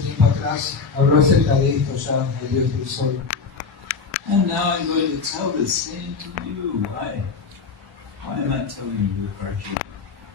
tiempo atrás habló acerca de esto ya, el Dios del Sol. And now I'm going to tell the same to you. Why? Why am I telling you, Arjuna?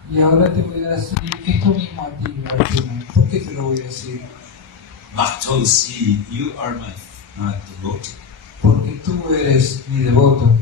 Y ahora te voy a decir esto mismo a ti, Arjuna. ¿Por qué te lo voy a decir? Bhaktosi, you are my devotee. Porque tú eres mi devoto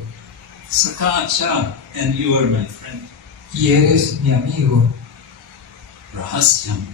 Sakacha, and you are my friend. y eres mi amigo. Rahasyam,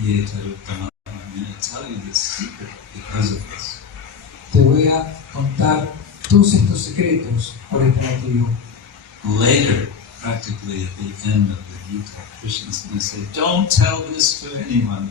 yetaruttama. I'm going to tell you the secret because of this. Te voy a contar todos estos secretos por este motivo. Later, practically at the end of the Gita, Krishna is going to say, don't tell this to anyone.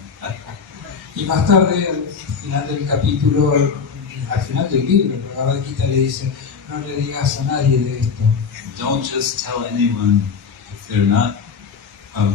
Y más tarde, al final del capítulo, al final del libro, el Bhagavad-gita le dice, no le digas a nadie de esto. Don't just tell anyone if they're not a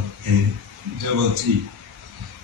devotee,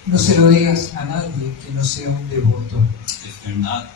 No se lo digas a nadie que no sea un devoto, if they're not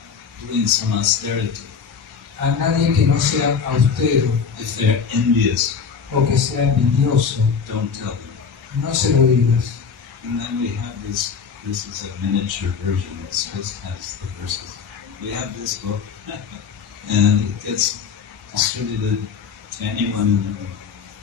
doing some austerity, a nadie que no sea austero if they're envious, o que sea envidioso. don't tell them. No se lo digas. And then we have this is a miniature version, it just has the verses. We have this book, and it gets distributed to anyone in the room.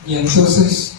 Y entonces,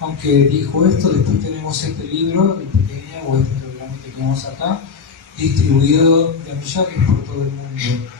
aunque dijo esto, después tenemos este libro de pequeña o este programa que tenemos acá, distribuido de millares por todo el mundo.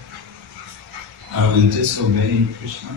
Are we disobeying Krishna?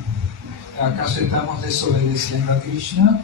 ¿Acaso estamos desobedeciendo a Krishna?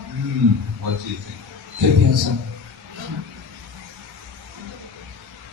What do you think? ¿Qué piensan?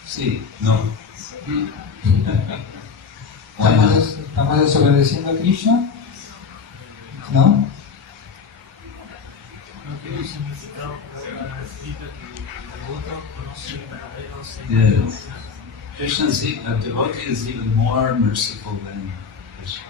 Sí, no. Why not? ¿Estamos desobedeciendo a Krishna? ¿No? No tiene significado para explica que el devoto conoce verdaderos Yes. A devotee is even more merciful than Krishna.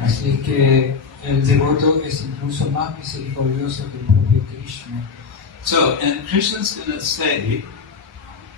Así que el devoto es incluso más misericordioso que el propio Krishna. So, and Krishna's going to say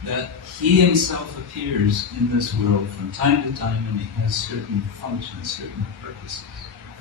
that he himself appears in this world from time to time and he has certain functions, certain purposes.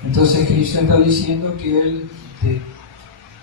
Entonces Krishna está diciendo que él de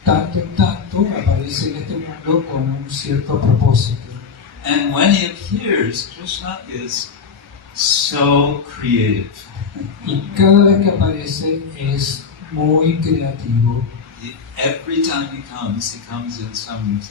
tanto en tanto aparece en este mundo con un cierto propósito. And when he appears, Krishna is so creative. Y cada vez que aparece es muy creativo. Every time he comes in some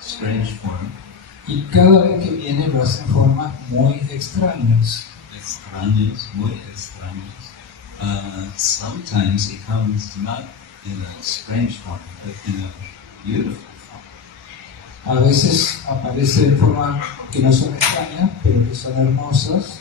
strange form. Y cada vez que viene lo hace en formas muy extrañas. Extraños, muy extraños. Sometimes he comes not in a strange form, but in a beautiful form. A veces aparece en formas que no son extrañas, pero que son hermosas.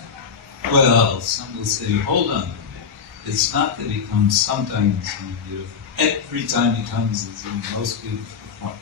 Well, some will say, hold on. It's not that he comes sometimes in beautiful. Every time he comes is in the most beautiful form.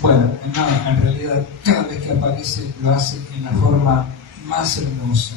Bueno, no, en realidad cada vez que aparece lo hace en la forma más hermosa.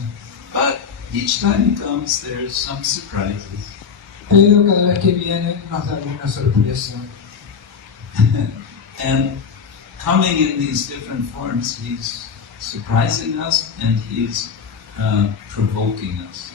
But each time he comes, there's some surprises. Pero cada vez que viene nos da alguna sorpresa. And coming in these different forms, he's surprising us and he's provoking us.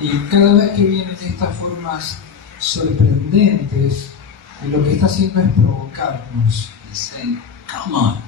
Y cada vez que vienen estas formas sorprendentes, lo que está haciendo es provocarnos. He's saying, come on,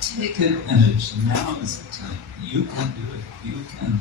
take advantage. Now is the time. You can do it. You can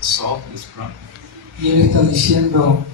solve this problem. Y él está diciendo,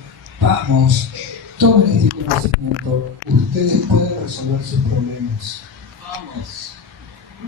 vamos, tomen este conocimiento, ustedes pueden resolver sus problemas. Vamos.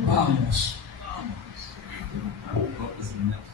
Vamos, What was the next?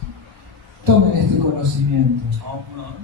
tomen este conocimiento, Toma.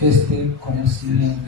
este conocimiento.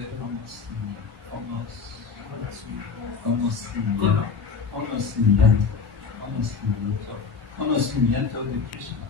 Conocimiento de Krishna.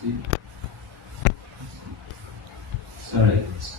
¿Sí? Sorry, it's,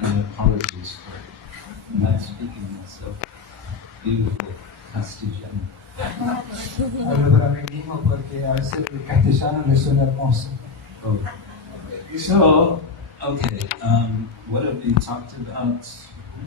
my apologies for not speaking so beautiful castellano. Hablo para mí mismo porque a veces el castellano le suena hermoso. Oh. So, okay, what have we talked about?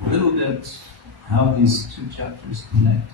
A little bit how these two chapters connect.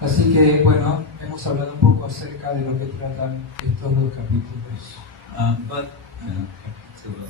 Así que, bueno, hemos hablado un poco acerca de lo que tratan estos dos capítulos. But capítulo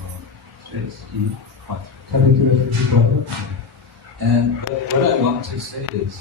3 y 4. Capítulo 34. And what I want to say is,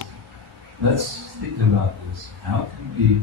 let's think about this. How can we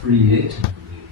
creatively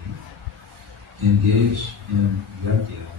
engage in yajna?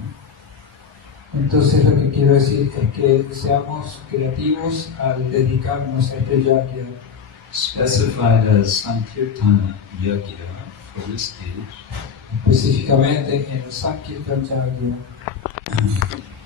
Entonces lo que quiero decir es que seamos creativos al dedicarnos a este yajna, Specified as Sankirtana yajna for this stage. específicamente en el Sankirtan yajna.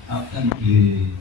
How can we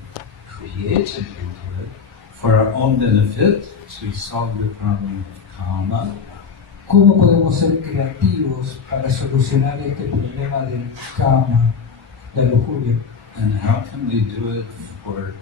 creatively do it for our own benefit to solve the problem of karma? ¿Cómo podemos ser creativos para solucionar este problema del kama, la lujuria? And how can we do it for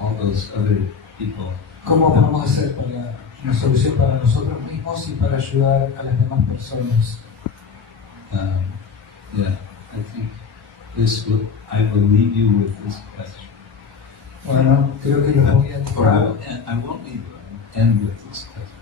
all those other people? ¿Cómo podemos hacer para una solución para nosotros mismos y para ayudar a las demás personas? Yeah, I think I will leave you with this question. Bueno, creo que los voy a Or I dejar, won't leave you, I'll end with this question.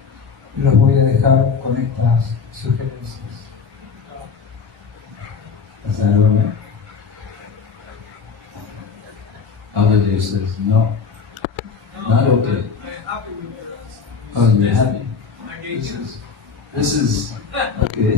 los voy a dejar con estas sugerencias. Is that all right? Holiday says no. Not okay. I'm happy with your answer. Oh, you're happy? Okay. This is okay.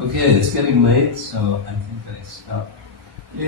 Okay, it's getting late, so I think I stop. Se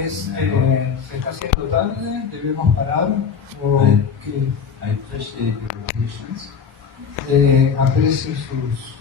está haciendo tarde, debemos parar o que I appreciate your patience. aprecio sus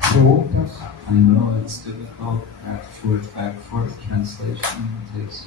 preguntas. I know it's difficult, back forth translation takes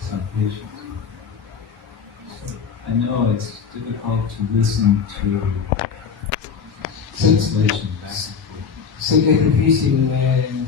some patience. I know it's difficult to listen to translation back and forth. Sé que es difícil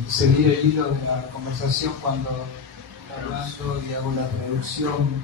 seguir el hilo de la conversación cuando estoy hablando y hago la traducción,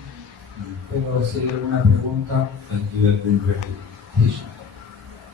pero si hay alguna pregunta, But you have been very patient.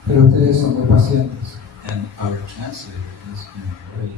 pero ustedes son muy pacientes. And our translator has been very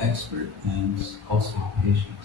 expert and also patient.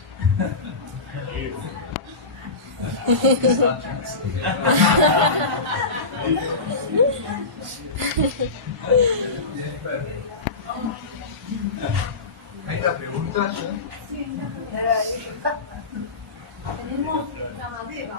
He's not translating. ¿Hay la pregunta? Tenemos la madera.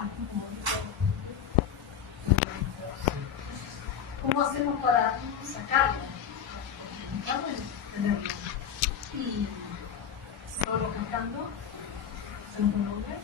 ¿Cómo hacemos para sacarla? Tenerla. Y solo cantando, hacemos un nombre.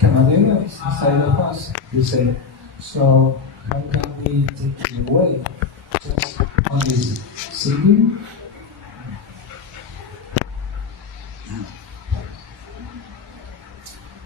Camadera is inside of us. You say, so how can we take it away? Just only singing?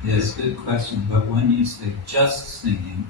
Yes, good question. But when you say just singing,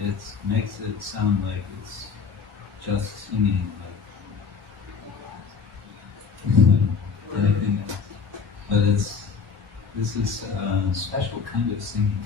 it makes it sound like it's just singing, like anything else. But this is a special kind of singing.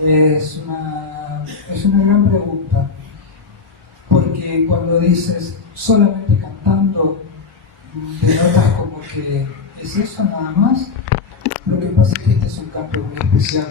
Es una gran pregunta, porque cuando dices solamente cantando, denotas como que es eso nada más. Lo que pasa es que este es un canto muy especial.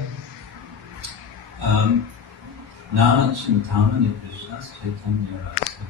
Nana Chintamani Krishnas Chaitanya Rasa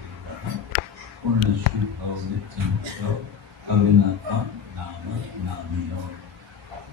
Purna Shubho Nityamcho Kavinata Nama Namino.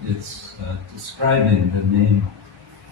It's describing the name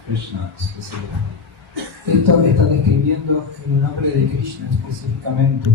Krishna specifically. Esto está describiendo el nombre de Krishna específicamente.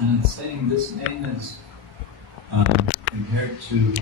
And it's saying this name is compared to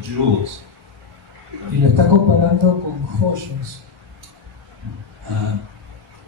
jewels. Y lo está comparando con joyas.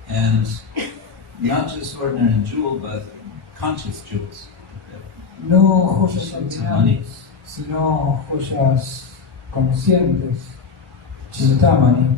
And not just ordinary jewel, but conscious jewels. No joyas ordinarias, sino joyas conscientes. Chintamani.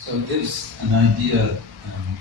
So it gives an idea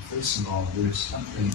First of all, there's something,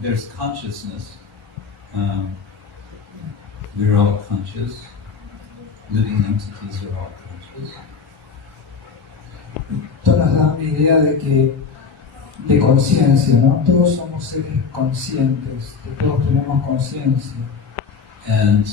there's consciousness. We're all conscious. Living entities are all conscious. Esto nos da una idea de conciencia, ¿no? Todos somos seres conscientes, que todos tenemos conciencia. And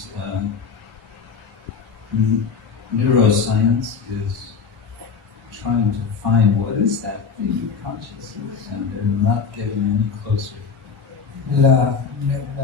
neuroscience is trying to find what is that thing consciousness, and they're not getting any closer. La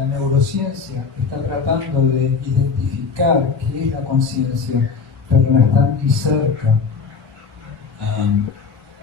neurociencia está tratando de identificar qué es la conciencia, pero no están ni cerca.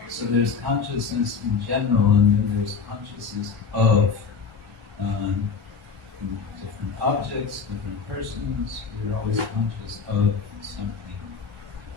So there's consciousness in general, and then there's consciousness of different objects, different persons. We're always conscious of something.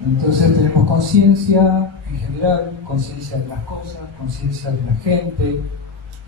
Entonces tenemos conciencia en general, conciencia de las cosas, conciencia de la gente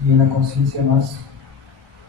y una conciencia más.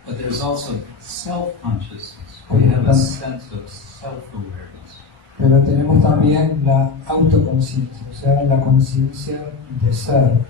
But there's also self-consciousness. We have a sense of self-awareness. Pero tenemos también la autoconciencia, o sea, la conciencia de ser.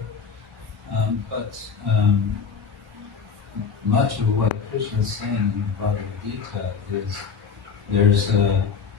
But much of what Krishna is saying in the Bhagavad-gita is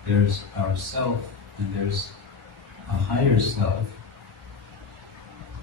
there's our self and there's a higher self.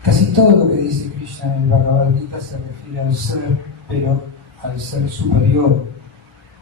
Casi todo lo que dice Krishna en el Bhagavad-gita se refiere al ser, pero al ser superior.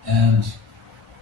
And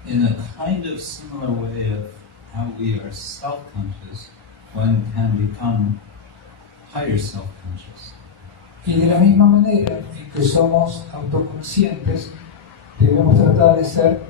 in a kind of similar way of how we are self-conscious, one can become higher self-conscious. Y de la misma manera en que somos autoconscientes, debemos tratar de ser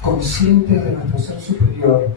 conscientes de nuestro ser superior.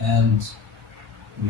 And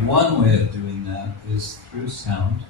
one way of doing that is through sound.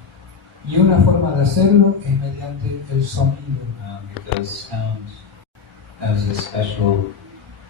Y una forma de hacerlo es mediante el sonido. Because sound has a special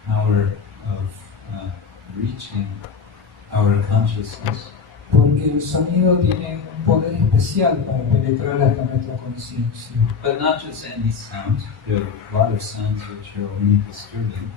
power of reaching our consciousness. Porque el sonido tiene un poder especial para penetrar hasta nuestra conciencia. But not just any sound. There are a lot of sounds which are only disturbing.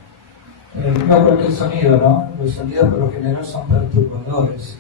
No cualquier sonido, ¿no? Los sonidos por lo general son perturbadores.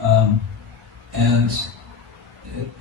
And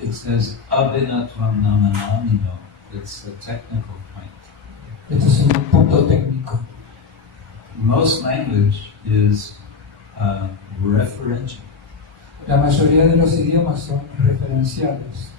it says abhinatvam namanamino. It's a technical point. Esto es un punto técnico. Most language is referential. La mayoría de los idiomas son referenciales.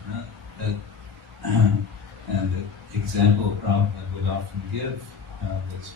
And the example Prabhupada would often give was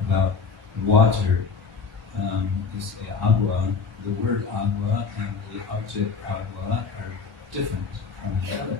about water. You say agua, the word agua and the object agua are different from each other.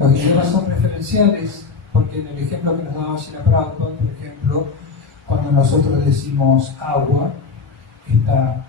Los idiomas son referenciales porque en el ejemplo que nos daba Srila Prabhupada, por ejemplo, cuando nosotros decimos agua, está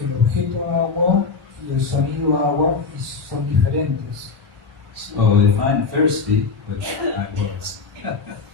el objeto agua y el sonido agua y son diferentes. So if I'm thirsty, which I was,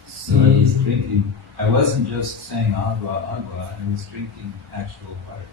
so I was drinking, I wasn't just saying agua, agua, I was drinking actual water.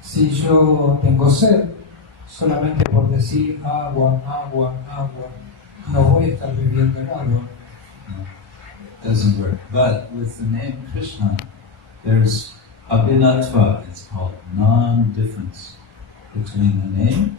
Si yo tengo sed, solamente por decir agua, agua, agua, no voy a estar bebiendo el agua. No, doesn't work. But with the name Krishna, there's abhinatva, it's called, non-difference between the name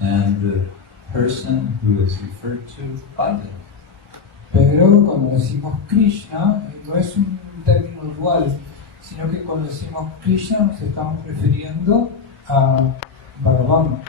and the person who is referred to by them. Pero cuando decimos Krishna, no es un término dual, sino que cuando decimos Krishna nos estamos refiriendo a Bhagavan.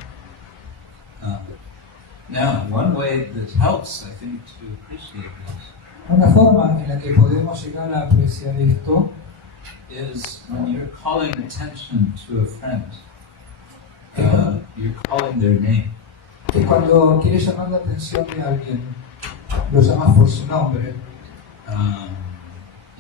Now, one way that helps, I think, to appreciate this Una forma en la que podemos llegar a apreciar esto is when you're calling attention to a friend, you're calling their name. es cuando quieres llamar la atención de alguien, lo llamas por su nombre.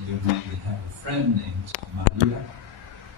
You maybe have a friend named Maria,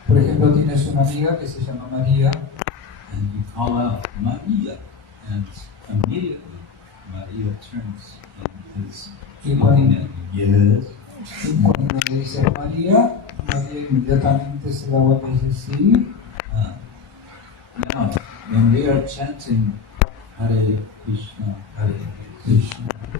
Por ejemplo, tienes una amiga que se llama María and you call out Maria, and immediately Maria turns and is looking at you. Yes. y cuando le dices María, María inmediatamente se da vuelta y dice sí. Now, when we are chanting Hare Krishna,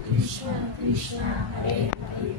Krishna, Krishna, Hare Hare,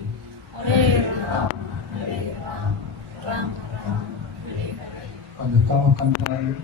Hare Rama, Hare Rama, Rama Rama, Hare Hare. Cuando estamos cantando,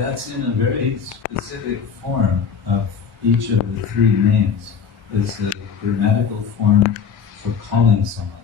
that's in a very specific form of each of the three names. It's the grammatical form for calling someone.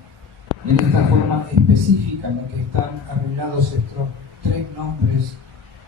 En esta forma específica en la que están arreglados estos tres nombres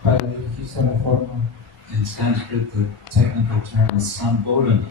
para dirigirse a la forma. In Sanskrit, the technical term is sambodhana,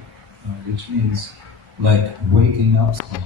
which means like waking up someone.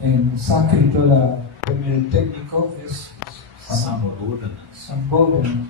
En sánscrito el término técnico es Sambodhana. sambodhana,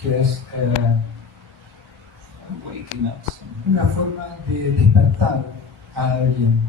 que es Waking up someone. una forma de despertar a alguien.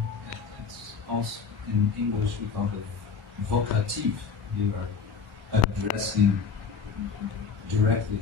It's also in English we call it vocative. You are addressing directly.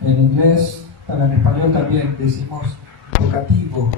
En inglés, para en español también decimos vocativo,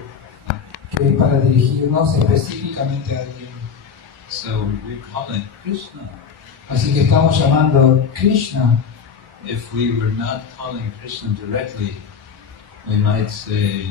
que es para dirigirnos específicamente a alguien. So we're calling Krishna. Así que estamos llamando Krishna. If we were not calling Krishna directly, we might say,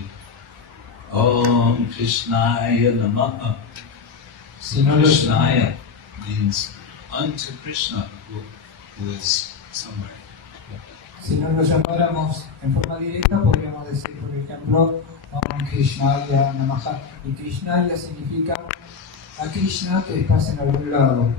Om Krishnaya Namaha. Si no lo Krishnaya means unto Krishna, who is somewhere. Si no lo llamáramos en forma directa, podríamos decir, por ejemplo, Om Krishnaya Namaha. Y Krishnaya significa a Krishna que estás en algún lado.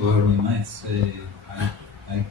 Or we might say, I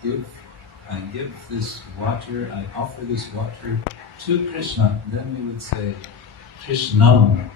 give this water, I offer this water to Krishna. Then we would say, Krishnam,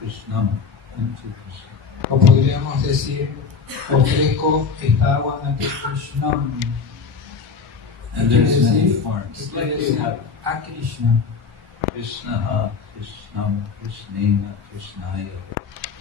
Krishnam, unto Krishna. O podríamos decir, ofrezco esta agua ante Krishnam. And there's many forms. ¿Qué quiere Like you decir? have A Krishna. Krishna, Krishnam, Krishnena, Krishnaya,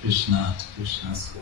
Krishnat, Krishnasya,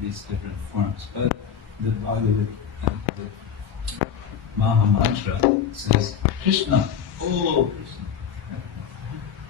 these different forms. But the Bhagavad-gita, the Maha Mantra says, Krishna, oh Krishna.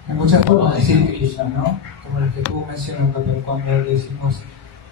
Hay muchas formas de decir Krishna, ¿no? Como las que estuvo mencionando, pero cuando decimos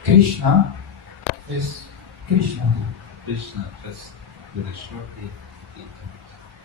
Krishna, es Krishna. Krishna, just with a short A.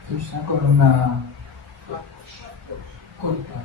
Krishna con una corta,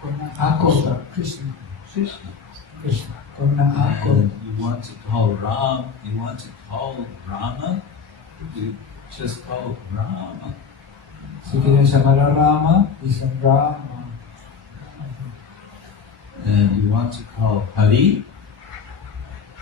con una A corta. Krishna. Krishna. Krishna. Con una A corta. And you want to call Ram, you want to call Rama, you just call Rama. Si quieren llamar a Rama, dicen Rama. And you want to call Hari,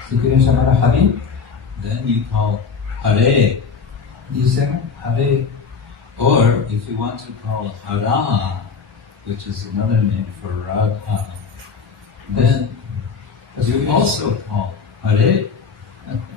Si quieren llamar a Hari, then you call Hare. dicen Hare. Or if you want to call Hara, which is another name for Radha, then you also call Hare.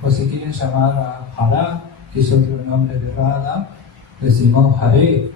O si quieren llamar a Hara, que es otro nombre de Radha, decimos Hare.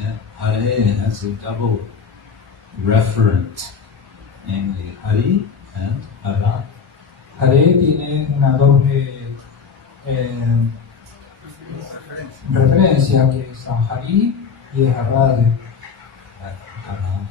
Yeah, Hare has a double referent, namely Hari and Hara. Hare tiene una doble referencia, que es a Hari y a Radha. Hara.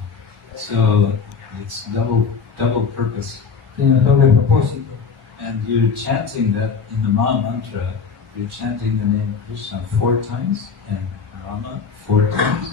So it's double purpose. Tiene un doble propósito. And you're chanting that in the Maha Mantra, you're chanting the name Krishna 4 times, and Rama 4 times,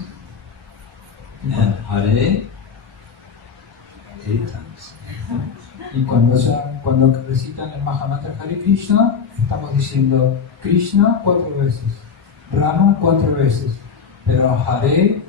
and Hare 8 times. Y cuando recitan el Mahamantra Hare Krishna, estamos diciendo Krishna 4 veces, Rama 4 veces, pero Hare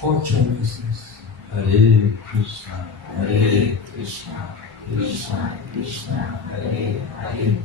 8 veces. Hare Krishna, Hare Krishna, Krishna, Krishna, Hare Hare,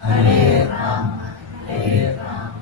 Hare Rama, Hare Rama,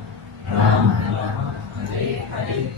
Rama Rama, Hare Hare.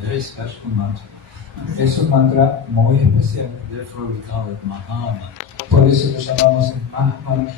very special mantra. Es un mantra muy especial, Therefore we call it Maha Mantra. por eso lo llamamos el Mahamantra.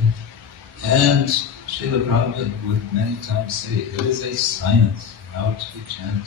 And Srila Prabhupada would many times say, it is a science how to chant,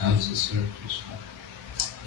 how to serve Krishna.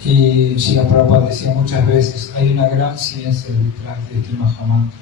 Y Srila Prabhupada decía muchas veces, hay una gran ciencia detrás de este Mahamantra.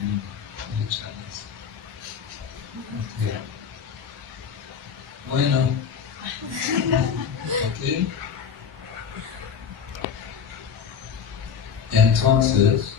Many chants. Okay. Bueno. Okay. Entonces,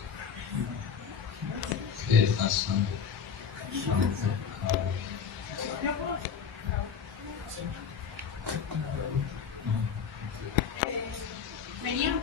¿qué pasa? Veníamos,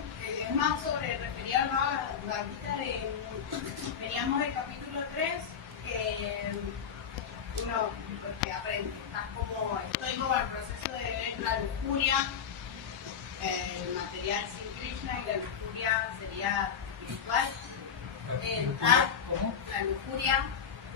es más sobre referido a la Bhagavad-gita veníamos del capítulo 3, que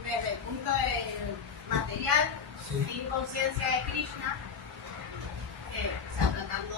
desde el punto de material, Sí. sin conciencia de Krishna, o sea, tratando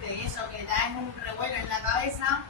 de eso, que da en un revuelo en la cabeza,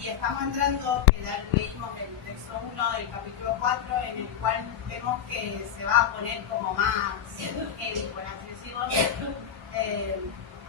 y estamos entrando, que ya leímos el texto 1 del capítulo 4, en el cual vemos que se va a poner como más heavy, por así decirlo.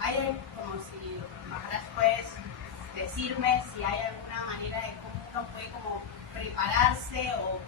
Hay como si Maharaj puedes decirme si hay alguna manera de cómo uno puede como prepararse, o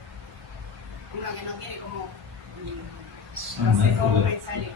uno que no tiene como, no sé cómo pensarle,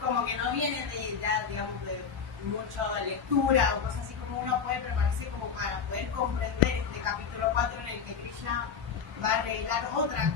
como que no viene de ya, digamos, de mucha lectura o cosas así, como uno puede prepararse como para poder comprender este capítulo 4 en el que Krishna va a arreglar otra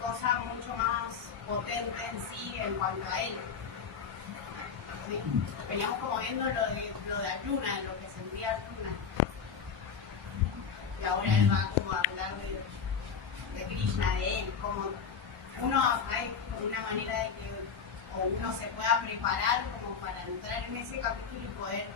cosa mucho más potente en sí en cuanto a él. ¿Sí? Veníamos como viendo lo de Arjuna, lo que sentía Arjuna, y ahora él va como a hablar de Krishna, de él, como uno, hay como una manera de que o uno se pueda preparar como para entrar en ese capítulo y poder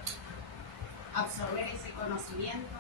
absorber ese conocimiento.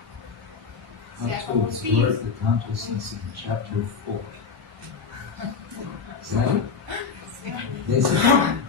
How Sea to como un absorb the consciousness in chapter 4. Is that it? Basically.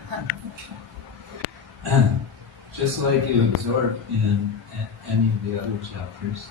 Just like you absorb in any of the other chapters.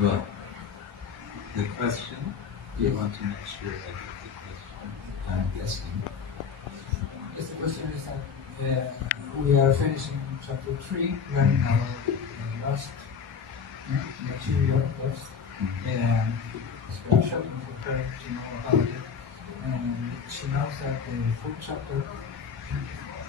Well, the question, you want to make sure I get the question, I'm guessing. Yes, the question is that we are finishing chapter 3, learning our last material, scripture, and prepared to know about it. And she knows that the full chapter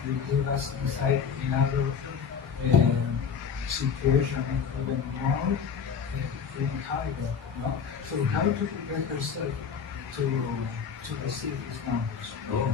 will give us insight in other situation, even more even higher. No? So how to prepare herself to receive this knowledge? Oh,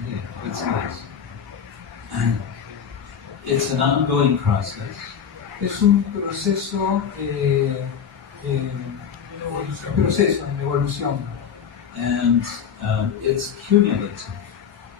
okay, what's this? It's an ongoing process. Es un proceso, en evolución. And it's cumulative.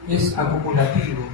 Es acumulativo.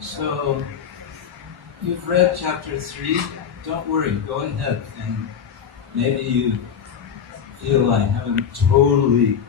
So, you've read chapter 3, don't worry, go ahead. And maybe you feel I haven't totally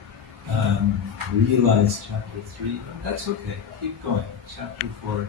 realized chapter 3, but that's okay, keep going. Chapter 4,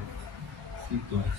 keep going.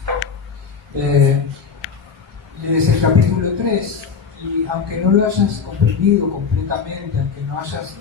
Lees el capítulo 3 y aunque no lo hayas comprendido completamente, aunque no hayas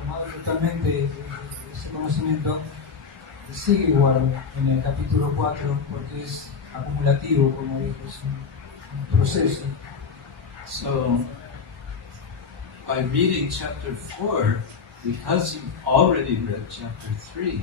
tomado totalmente ese conocimiento, sigue igual en el capítulo 4 porque es acumulativo, como dijo, es un proceso. So, by reading chapter 4, because you've already read chapter 3,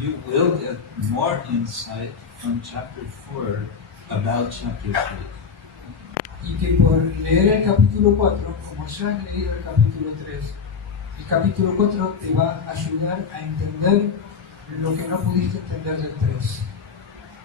you will get more insight from chapter 4 about chapter 3. Y que por leer el capítulo 4, como ya has leído el capítulo 3, el capítulo 4 te va a ayudar a entender lo que no pudiste entender del 3.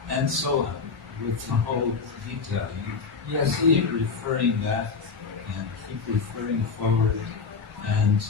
And so on, with the whole detail. Y You así, keep referring back and keep referring forward, and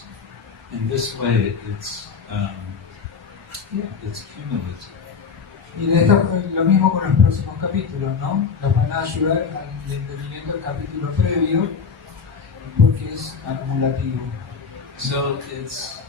in this way it's cumulative. y de esta, lo mismo con los próximos capítulos, ¿no? Nos van a ayudar al entendimiento del capítulo previo porque es acumulativo. So it's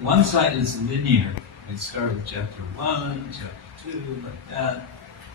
one side is linear. We start with chapter 1, chapter 2, like that.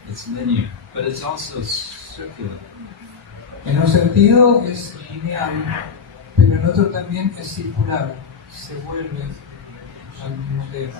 It's linear, but it's also circular. En un sentido es lineal, pero en otro también es circular, se vuelve al mismo tiempo.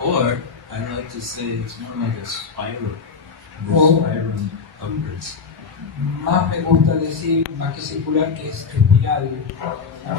Or I like to say it's more like a spiral. Oh. Spiraling upwards. Más me gusta decir, más que circular, que es espiral.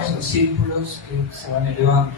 Son círculos que se van elevando.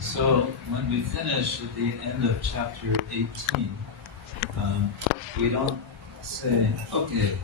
So when we finish at the end of chapter 18, we don't say, okay,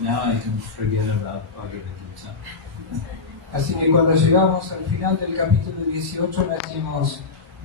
now I can forget about Bhagavad-gita. Así que cuando llegamos al final del capítulo 18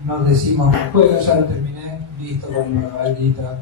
nos decimos, bueno, ya lo terminé, listo con la Bhagavad-gita.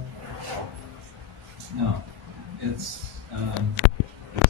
No, it's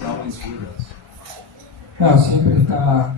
always with us. No, siempre está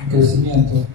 en crecimiento.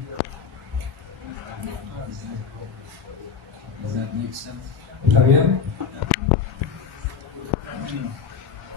Does that make sense? ¿Está bien?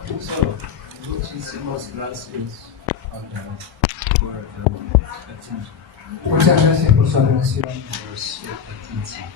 So, muchísimas gracias por attention. Muchas gracias por su atención. Por su atención.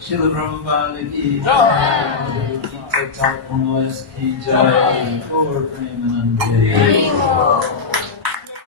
Srila Prabhupada ki jai, Gita Talk Noise ki jai, Gaur Premanande.